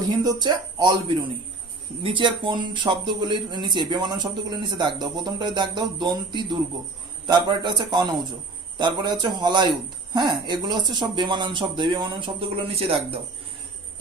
হিন্দ হচ্ছে অল বিরুনি। নিচের কোন শব্দগুলির নিচে বেমানান শব্দগুলির নিচে দাগ দাও। প্রথমটায় দাগ দাও দন্তি দুর্গ, তারপর এটা হচ্ছে কনৌজ, তারপরে হচ্ছে হলায়ুধ। হ্যাঁ, এগুলো হচ্ছে সব বেমানান শব্দ। এই বেমানান শব্দগুলোর নিচে দাগ দাও।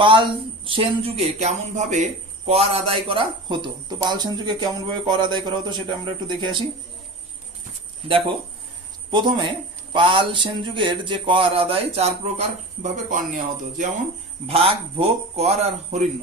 পাল সেন যুগে কেমন ভাবে কর আদায় করা হতো? তো পাল সেন যুগে কেমন ভাবে কর আদায় করা হতো সেটা আমরা একটু দেখে আসি। দেখো, প্রথমে পাল সেন যুগের যে কর আদায় 4 প্রকার ভাবে কর নেওয়া হতো, যেমন ভাগ, ভোগ, কর আর হরিণ্য।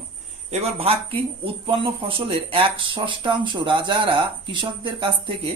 এবার ভাগ কি? উৎপন্ন ফসলের 1/6 রাজারা কৃষকদের কাছ থেকে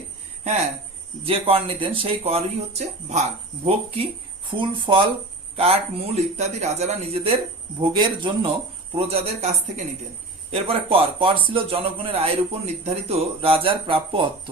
যে কর নিতেন সেই করই হচ্ছে ভাগ। ভোগ কি? ফুল, ফল, কাঠ, মূল ইত্যাদি রাজারা নিজেদের ভোগের জন্য প্রজাদের কাছ থেকে নিতেন। এরপরে কর ছিল জনগণের আয়ের উপর নির্ধারিত রাজার প্রাপ্য অর্থ।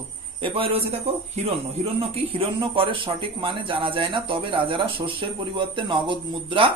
এরপরে রয়েছে দেখো হিরণ্য কি? হিরণ্য করের সঠিক মানে জানা যায় না, তবে রাজারা শস্যের পরিবর্তে নগদ মুদ্রা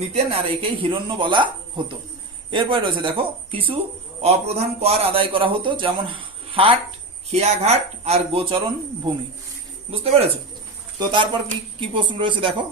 নিতেন আর একেই হিরণ্য বলা হতো। এরপরে রয়েছে দেখো কিছু অপ্রধান কর আদায় করা হতো, যেমন হাট, খেয়াঘাট আর গোচরণ ভূমি। বুঝতে পেরেছো? তো তারপর কি প্রশ্ন রয়েছে দেখো,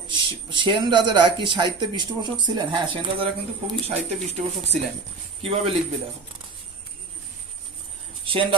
সেন রাজারা কি সাহিত্যে পৃষ্ঠপোষক ছিলেন? হ্যাঁ, সেন রাজারা কিন্তু খুবই সাহিত্যে পৃষ্ঠপোষক ছিলেন। কিভাবে লিখবে দেখো, সেন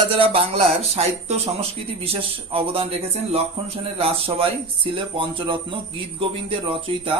রাজারা বাংলার সাহিত্য সংস্কৃতি বিশেষ অবদান রেখেছেন। লক্ষণ সেনের রাজসভায় ছিল পঞ্চরত্ন, গীত গোবিন্দের রচয়িতা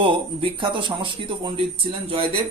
ও বিখ্যাত সংস্কৃত পণ্ডিত ছিলেন জয়দেব,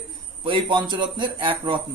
এই পঞ্চরত্নের এক রত্ন।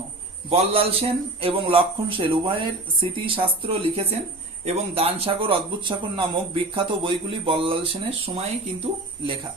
বল্লাল সেন এবং লক্ষণ সেন উভয়ের স্মৃতিশাস্ত্র লিখেছেন এবং দানসাগর, অদ্ভুত সাগর নামক বিখ্যাত বইগুলি বল্লাল সেনের সময়ে কিন্তু লেখা।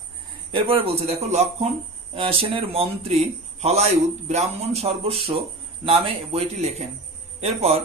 এরপরে বলছে দেখো, লক্ষণ সেনের মন্ত্রী হলায়ুধ ব্রাহ্মণ সর্বস্ব নামে বইটি লেখেন। এরপর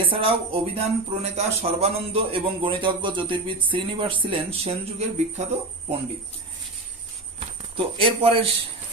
এছাড়াও অভিধান প্রণেতা সর্বানন্দ এবং গণিতজ্ঞ জ্যোতির্বিদ শ্রীনিবাস ছিলেন সেন যুগের বিখ্যাত পণ্ডিত। তো এরপরে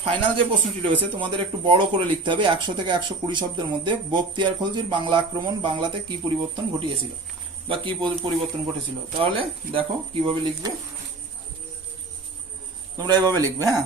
ফাইনাল যে প্রশ্নটি রয়েছে তোমাদের একটু বড় করে লিখতে হবে, 100 থেকে 120 শব্দের মধ্যে। বখতিয়ার খলজির বাংলা আক্রমণ বাংলাতে কি পরিবর্তন ঘটিয়েছিল বা কি পরিবর্তন ঘটেছিল? তাহলে দেখো কিভাবে লিখবে, তোমরা এভাবে লিখবে। হ্যাঁ,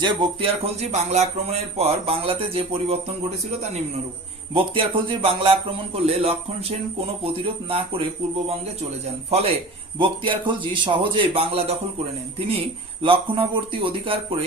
যে বখতিয়ার খলজি বাংলা আক্রমণের পর বাংলাতে যে পরিবর্তন ঘটেছিল তা নিম্নরূপ। বখতিয়ার খলজির বাংলা আক্রমণ করলে লক্ষণ সেন কোনো প্রতিরোধ না করে পূর্ববঙ্গে চলে যান। ফলে বখতিয়ার খলজি সহজেই বাংলা দখল করে নেন। তিনি লক্ষণাবর্তী অধিকার করে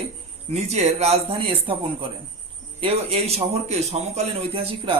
নিজের রাজধানী স্থাপন করেন। এই শহরকে সমকালীন ঐতিহাসিকরা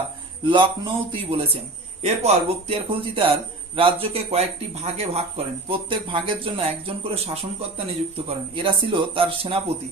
লখনৌতি বলেছেন। এরপর বখতিয়ার খলজি তার রাজ্যকে কয়েকটি ভাগে ভাগ করেন। প্রত্যেক ভাগের জন্য একজন করে শাসনকর্তা নিযুক্ত করেন। এরা ছিল তার সেনাপতি।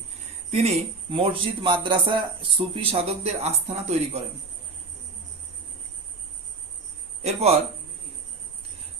তিনি মসজিদ, মাদ্রাসা, সুফি সাধকদের আস্থানা তৈরি করেন। এরপর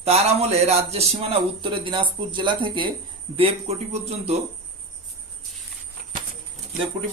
তার আমলে রাজ্যের সীমানা উত্তরে দিনাজপুর জেলা থেকে দেবকোটি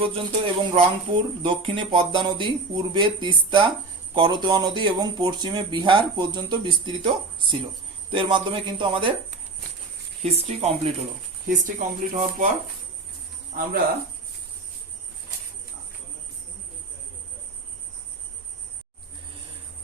পর্যন্ত এবং রংপুর, দক্ষিণে পদ্মা নদী, পূর্বে তিস্তা, করতোয়া নদী এবং পশ্চিমে বিহার পর্যন্ত বিস্তৃত ছিল। তো এর মাধ্যমে কিন্তু আমাদের হিস্ট্রি কমপ্লিট হলো। হিস্ট্রি কমপ্লিট হওয়ার পর আমরা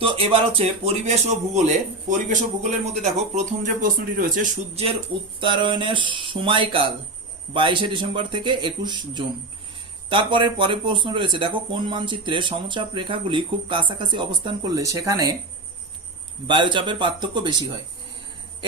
তো এবার হচ্ছে পরিবেশ ও ভূগোলের মধ্যে দেখো প্রথম যে প্রশ্নটি রয়েছে, সূর্যের উত্তরায়ণের সময়কাল 22 ডিসেম্বর থেকে 21 জুন। তারপরে পরের প্রশ্ন রয়েছে দেখো, কোন মানচিত্রে সমচাপ রেখাগুলি খুব কাছাকাছি অবস্থান করলে সেখানে বায়ুচাপের পার্থক্য বেশি হয়।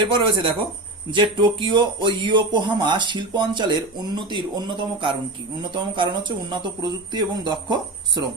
এরপর রয়েছে দেখো, যে টোকিও ও ইয়োকোহামা শিল্প অঞ্চলের উন্নতির অন্যতম কারণ কি? অন্যতম কারণ হচ্ছে উন্নত প্রযুক্তি এবং দক্ষ শ্রম।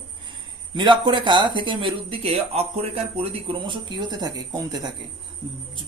নিরক্ষরেখা থেকে মেরুর দিকে অক্ষরেখার পরিধি ক্রমশ কি হতে থাকে? কমতে থাকে।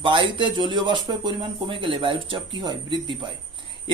বায়ুতে জলীয় বাষ্পের পরিমাণ কমে গেলে বায়ুর চাপ কি হয়? বৃদ্ধি পায়।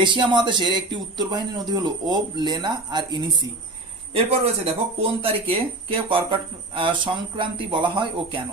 এশিয়া মহাদেশের একটি উত্তরবাহিনী নদী হলো ওব, লেনা আর ইনিসি। এরপর রয়েছে দেখো, কোন তারিখে কে কর্কট সংক্রান্তি বলা হয় ও কেন?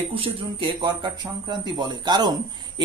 21শে জুনকে কর্কট সংক্রান্তি বলে কারণ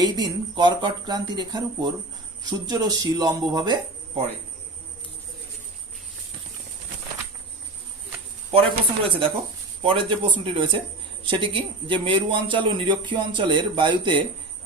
এই দিন কর্কট ক্রান্তি রেখার উপর সূর্যরশ্মি লম্বভাবে পড়ে। পরের প্রশ্ন রয়েছে দেখো, পরের যে প্রশ্নটি রয়েছে সেটি কি, যে মেরু অঞ্চল ও নিরক্ষীয় অঞ্চলের বায়ুতে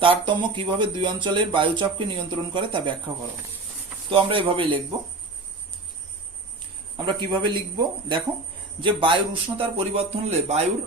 তারতম্য কিভাবে দুই অঞ্চলের বায়ুচাপকে নিয়ন্ত্রণ করে তা ব্যাখ্যা করো। তো আমরা এভাবেই লিখব। আমরা কিভাবে লিখব দেখো, যে বায়ুর উষ্ণতার পরিবর্তন হলে বায়ুর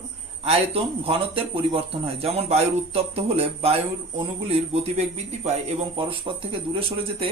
আয়তন ঘনত্বের পরিবর্তন হয়। যেমন বায়ুর উত্তপ্ত হলে বায়ুর অণুগুলির গতিবেগ বৃদ্ধি পায় এবং পরস্পর থেকে দূরে সরে যেতে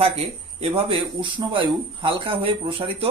থাকে। এভাবে উষ্ণ বায়ু হালকা হয়ে প্রসারিত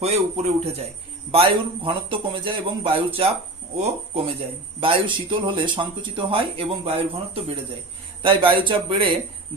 হয়ে উপরে উঠে যায়, বায়ুর ঘনত্ব কমে যায় এবং বায়ুর চাপ ও কমে যায়। বায়ু শীতল হলে সংকুচিত হয় এবং বায়ুর ঘনত্ব বেড়ে যায়, তাই বায়ুচাপ বেড়ে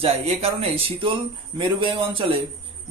যায়। এ কারণে শীতল মেরুবায়ু অঞ্চলে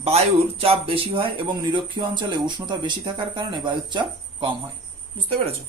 বায়ুর চাপ বেশি হয় এবং নিরক্ষীয় অঞ্চলে উষ্ণতা বেশি থাকার কারণে বায়ুর চাপ কম হয়। বুঝতে পেরেছো?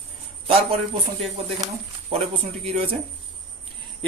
তারপরের প্রশ্নটি একবার দেখে নাও। পরের প্রশ্নটি কি রয়েছে,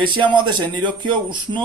এশিয়া মহাদেশে নিরক্ষীয় উষ্ণ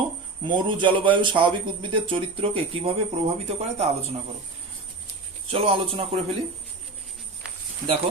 মরু জলবায়ু স্বাভাবিক উদ্ভিদের চরিত্রকে কিভাবে প্রভাবিত করে তা আলোচনা করো। চলো আলোচনা করে ফেলি। দেখো,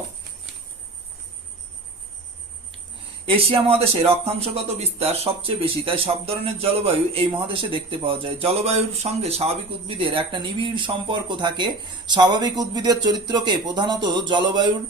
এশিয়া মহাদেশে অক্ষাংশগত বিস্তার সবচেয়ে বেশি, তাই সব ধরনের জলবায়ু এই মহাদেশে দেখতে পাওয়া যায়। জলবায়ুর সঙ্গে স্বাভাবিক উদ্ভিদের একটা নিবিড় সম্পর্ক থাকে। স্বাভাবিক উদ্ভিদের চরিত্রকে প্রধানত জলবায়ুর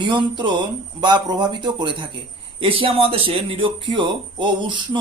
নিয়ন্ত্রণ বা প্রভাবিত করে থাকে। এশিয়া মহাদেশে নিরক্ষীয় ও উষ্ণ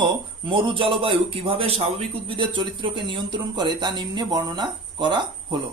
মরু জলবায়ু কিভাবে স্বাভাবিক উদ্ভিদের চরিত্রকে নিয়ন্ত্রণ করে তা নিম্নে বর্ণনা করা হলো।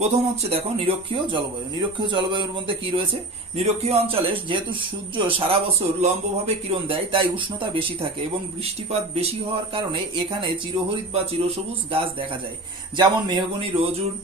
প্রথম হচ্ছে দেখো, নিরক্ষীয় জলবায়ু। নিরক্ষীয় জলবায়ুর মধ্যে কি রয়েছে, নিরক্ষীয় অঞ্চলে যেহেতু সূর্য সারা বছর লম্বভাবে কিরণ দেয় তাই উষ্ণতা বেশি থাকে এবং বৃষ্টিপাত বেশি হওয়ার কারণে এখানে চিরহরিৎ বা চিরসবুজ গাছ দেখা যায়, যেমন মেহগনি, রোজউড,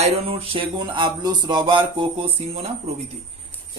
আয়রনউড, সেগুন, আবলুস, রবার, কোকো, সিঙ্গোনা প্রভৃতি।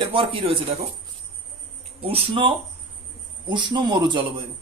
এরপর কি রয়েছে দেখো, উষ্ণ মরু জলবায়ু।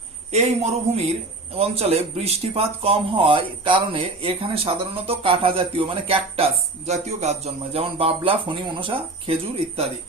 এই মরুভূমির অঞ্চলে বৃষ্টিপাত কম হওয়ার কারণে এখানে সাধারণত কাঁটা জাতীয় মানে ক্যাকটাস জাতীয় গাছ জন্মায়, যেমন বাবলা, ফণী মনসা, খেজুর ইত্যাদি।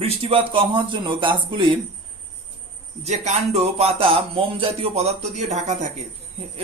বৃষ্টিপাত কম হওয়ার জন্য গাছগুলির যে কাণ্ড, পাতা মোম জাতীয় পদার্থ দিয়ে ঢাকা থাকে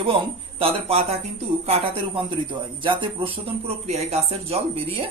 এবং তাদের পাতা কিন্তু কাঁটাতে রূপান্তরিত হয়, যাতে প্রশোধন প্রক্রিয়ায় গাছের জল বেরিয়ে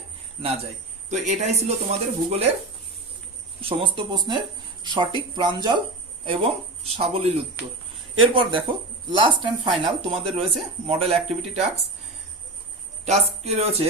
না যায়। তো এটাই ছিল তোমাদের ভূগোলের সমস্ত প্রশ্নের সঠিক, প্রাঞ্জল এবং সাবলীল উত্তর। এরপর দেখো, লাস্ট অ্যান্ড ফাইনাল তোমাদের রয়েছে মডেল অ্যাক্টিভিটি টাস্কে রয়েছে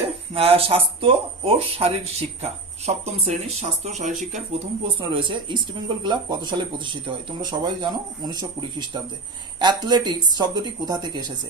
স্বাস্থ্য ও শারীর শিক্ষা। সপ্তম শ্রেণীর স্বাস্থ্য ও শারীর শিক্ষার প্রথম প্রশ্ন রয়েছে, ইস্ট বেঙ্গল ক্লাব কত সালে প্রতিষ্ঠিত হয়? তোমরা সবাই জানো 1920 খ্রিস্টাব্দে। অ্যাথলেটিক্স শব্দটি কোথা থেকে এসেছে?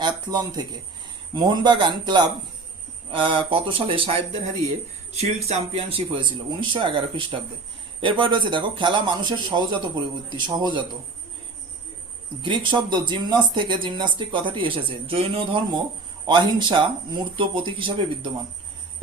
অ্যাথলন থেকে। মোহনবাগান ক্লাব কত সালে সাহেবদের হারিয়ে শিল্ড চ্যাম্পিয়নশিপ হয়েছিল? 1911 খ্রিস্টাব্দে। এরপর রয়েছে দেখো, খেলা মানুষের সহজাত পরিবর্তী। সহজাত গ্রিক শব্দ জিমনাস থেকে জিমনাস্টিক কথাটি এসেছে। জৈন ধর্ম অহিংসা মূর্ত প্রতীক হিসাবে বিদ্যমান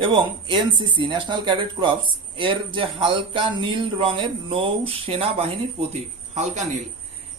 এবং এনসিসি ন্যাশনাল ক্যাডেট ক্রপস এর যে হালকা নীল রঙের নৌ সেনা বাহিনীর প্রতীক, হালকা নীল।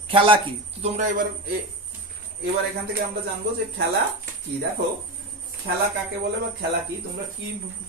খেলা কি? তো তোমরা এবার এখান থেকে আমরা জানবো যে খেলা কি। দেখো, খেলা কাকে বলে বা খেলা কি তোমরা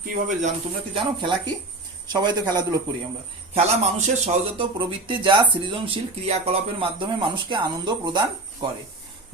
কিভাবে জানো? তোমরা কি জানো খেলা কি? সবাই তো খেলাধুলো করি আমরা। খেলা মানুষের সহজাত প্রবৃত্তি, যা সৃজনশীল ক্রিয়াকলাপের মাধ্যমে মানুষকে আনন্দ প্রদান করে।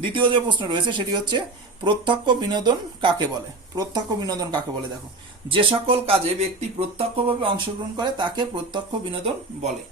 দ্বিতীয় যে প্রশ্ন রয়েছে সেটি হচ্ছে, প্রত্যক্ষ বিনোদন কাকে বলে? প্রত্যক্ষ বিনোদন কাকে বলে? দেখো, যে সকল কাজে ব্যক্তি প্রত্যক্ষভাবে অংশগ্রহণ করে তাকে প্রত্যক্ষ বিনোদন বলে।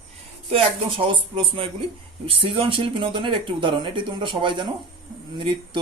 তো একদম সহজ প্রশ্ন এগুলি। সৃজনশীল বিনোদনের একটি উদাহরণ, এটি তোমরা সবাই জানো, নৃত্য,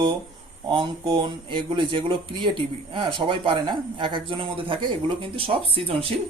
অঙ্কন, এগুলি যেগুলো ক্রিয়েটিভ, হ্যাঁ সবাই পারে না, এক একজনের মধ্যে থাকে, এগুলো কিন্তু সব সৃজনশীল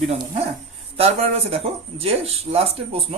বিনোদন। হ্যাঁ, তারপরে রয়েছে দেখো, যে লাস্টের প্রশ্ন,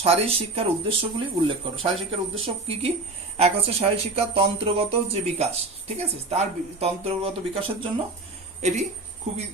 শারীর শিক্ষার উদ্দেশ্যগুলি উল্লেখ করো। শারীর শিক্ষার উদ্দেশ্য কি কি? এক হচ্ছে শারীর শিক্ষার তন্ত্রগত যে বিকাশ, ঠিক আছে, তার তন্ত্রগত বিকাশের জন্য এটি খুবই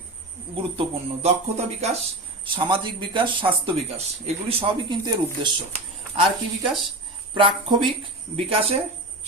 গুরুত্বপূর্ণ। দক্ষতা বিকাশ, সামাজিক বিকাশ, স্বাস্থ্য বিকাশ, এগুলি সবই কিন্তু এর উদ্দেশ্য। আর কি বিকাশ? প্রাক্ষবিক বিকাশে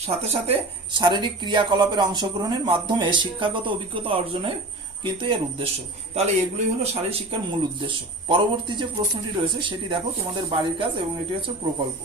সাথে সাথে শারীরিক ক্রিয়াকলাপের অংশগ্রহণের মাধ্যমে শিক্ষাগত অভিজ্ঞতা অর্জনের কিন্তু এর উদ্দেশ্য। তাহলে এগুলোই হলো শারীর শিক্ষার মূল উদ্দেশ্য। পরবর্তী যে প্রশ্নটি রয়েছে সেটি দেখো, তোমাদের বাড়ির কাজ এবং এটি হচ্ছে প্রকল্প।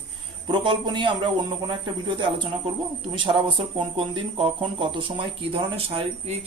প্রকল্প নিয়ে আমরা অন্য কোনো একটা ভিডিওতে আলোচনা করব। তুমি সারা বছর কোন কোন দিন, কখন, কত সময়, কি ধরনের শারীরিক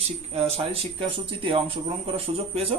শিক্ষাসূচিতে অংশগ্রহণ করার সুযোগ পেয়েছো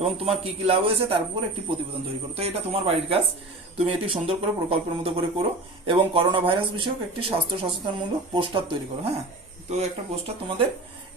এবং তোমার কি কি লাভ হয়েছে তার উপর একটি প্রতিবেদন তৈরি করো। তো এটা তোমার বাড়ির কাজ, তুমি এটি সুন্দর করে প্রকল্পের মতো করে করো এবং করোনা ভাইরাস বিষয়ক একটি স্বাস্থ্য সচেতনমূলক পোস্টার তৈরি করো। হ্যাঁ, তো একটা পোস্টার তোমাদের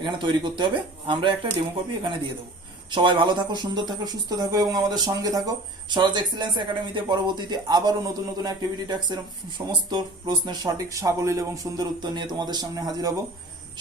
এখানে তৈরি করতে হবে, আমরা একটা ডেমো কপি এখানে দিয়ে দেবো। সবাই ভালো থাকো, সুন্দর থাকো, সুস্থ থাকো এবং আমাদের সঙ্গে থাকো। স্বরাজ এক্সিলেন্স একাডেমিতে পরবর্তীতে আবারও নতুন নতুন অ্যাক্টিভিটি ট্যাক্সের সমস্ত প্রশ্নের সঠিক, সাবলীল এবং সুন্দর উত্তর নিয়ে তোমাদের সামনে হাজির হব।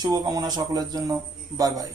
শুভকামনা সকলের জন্য। Bye bye.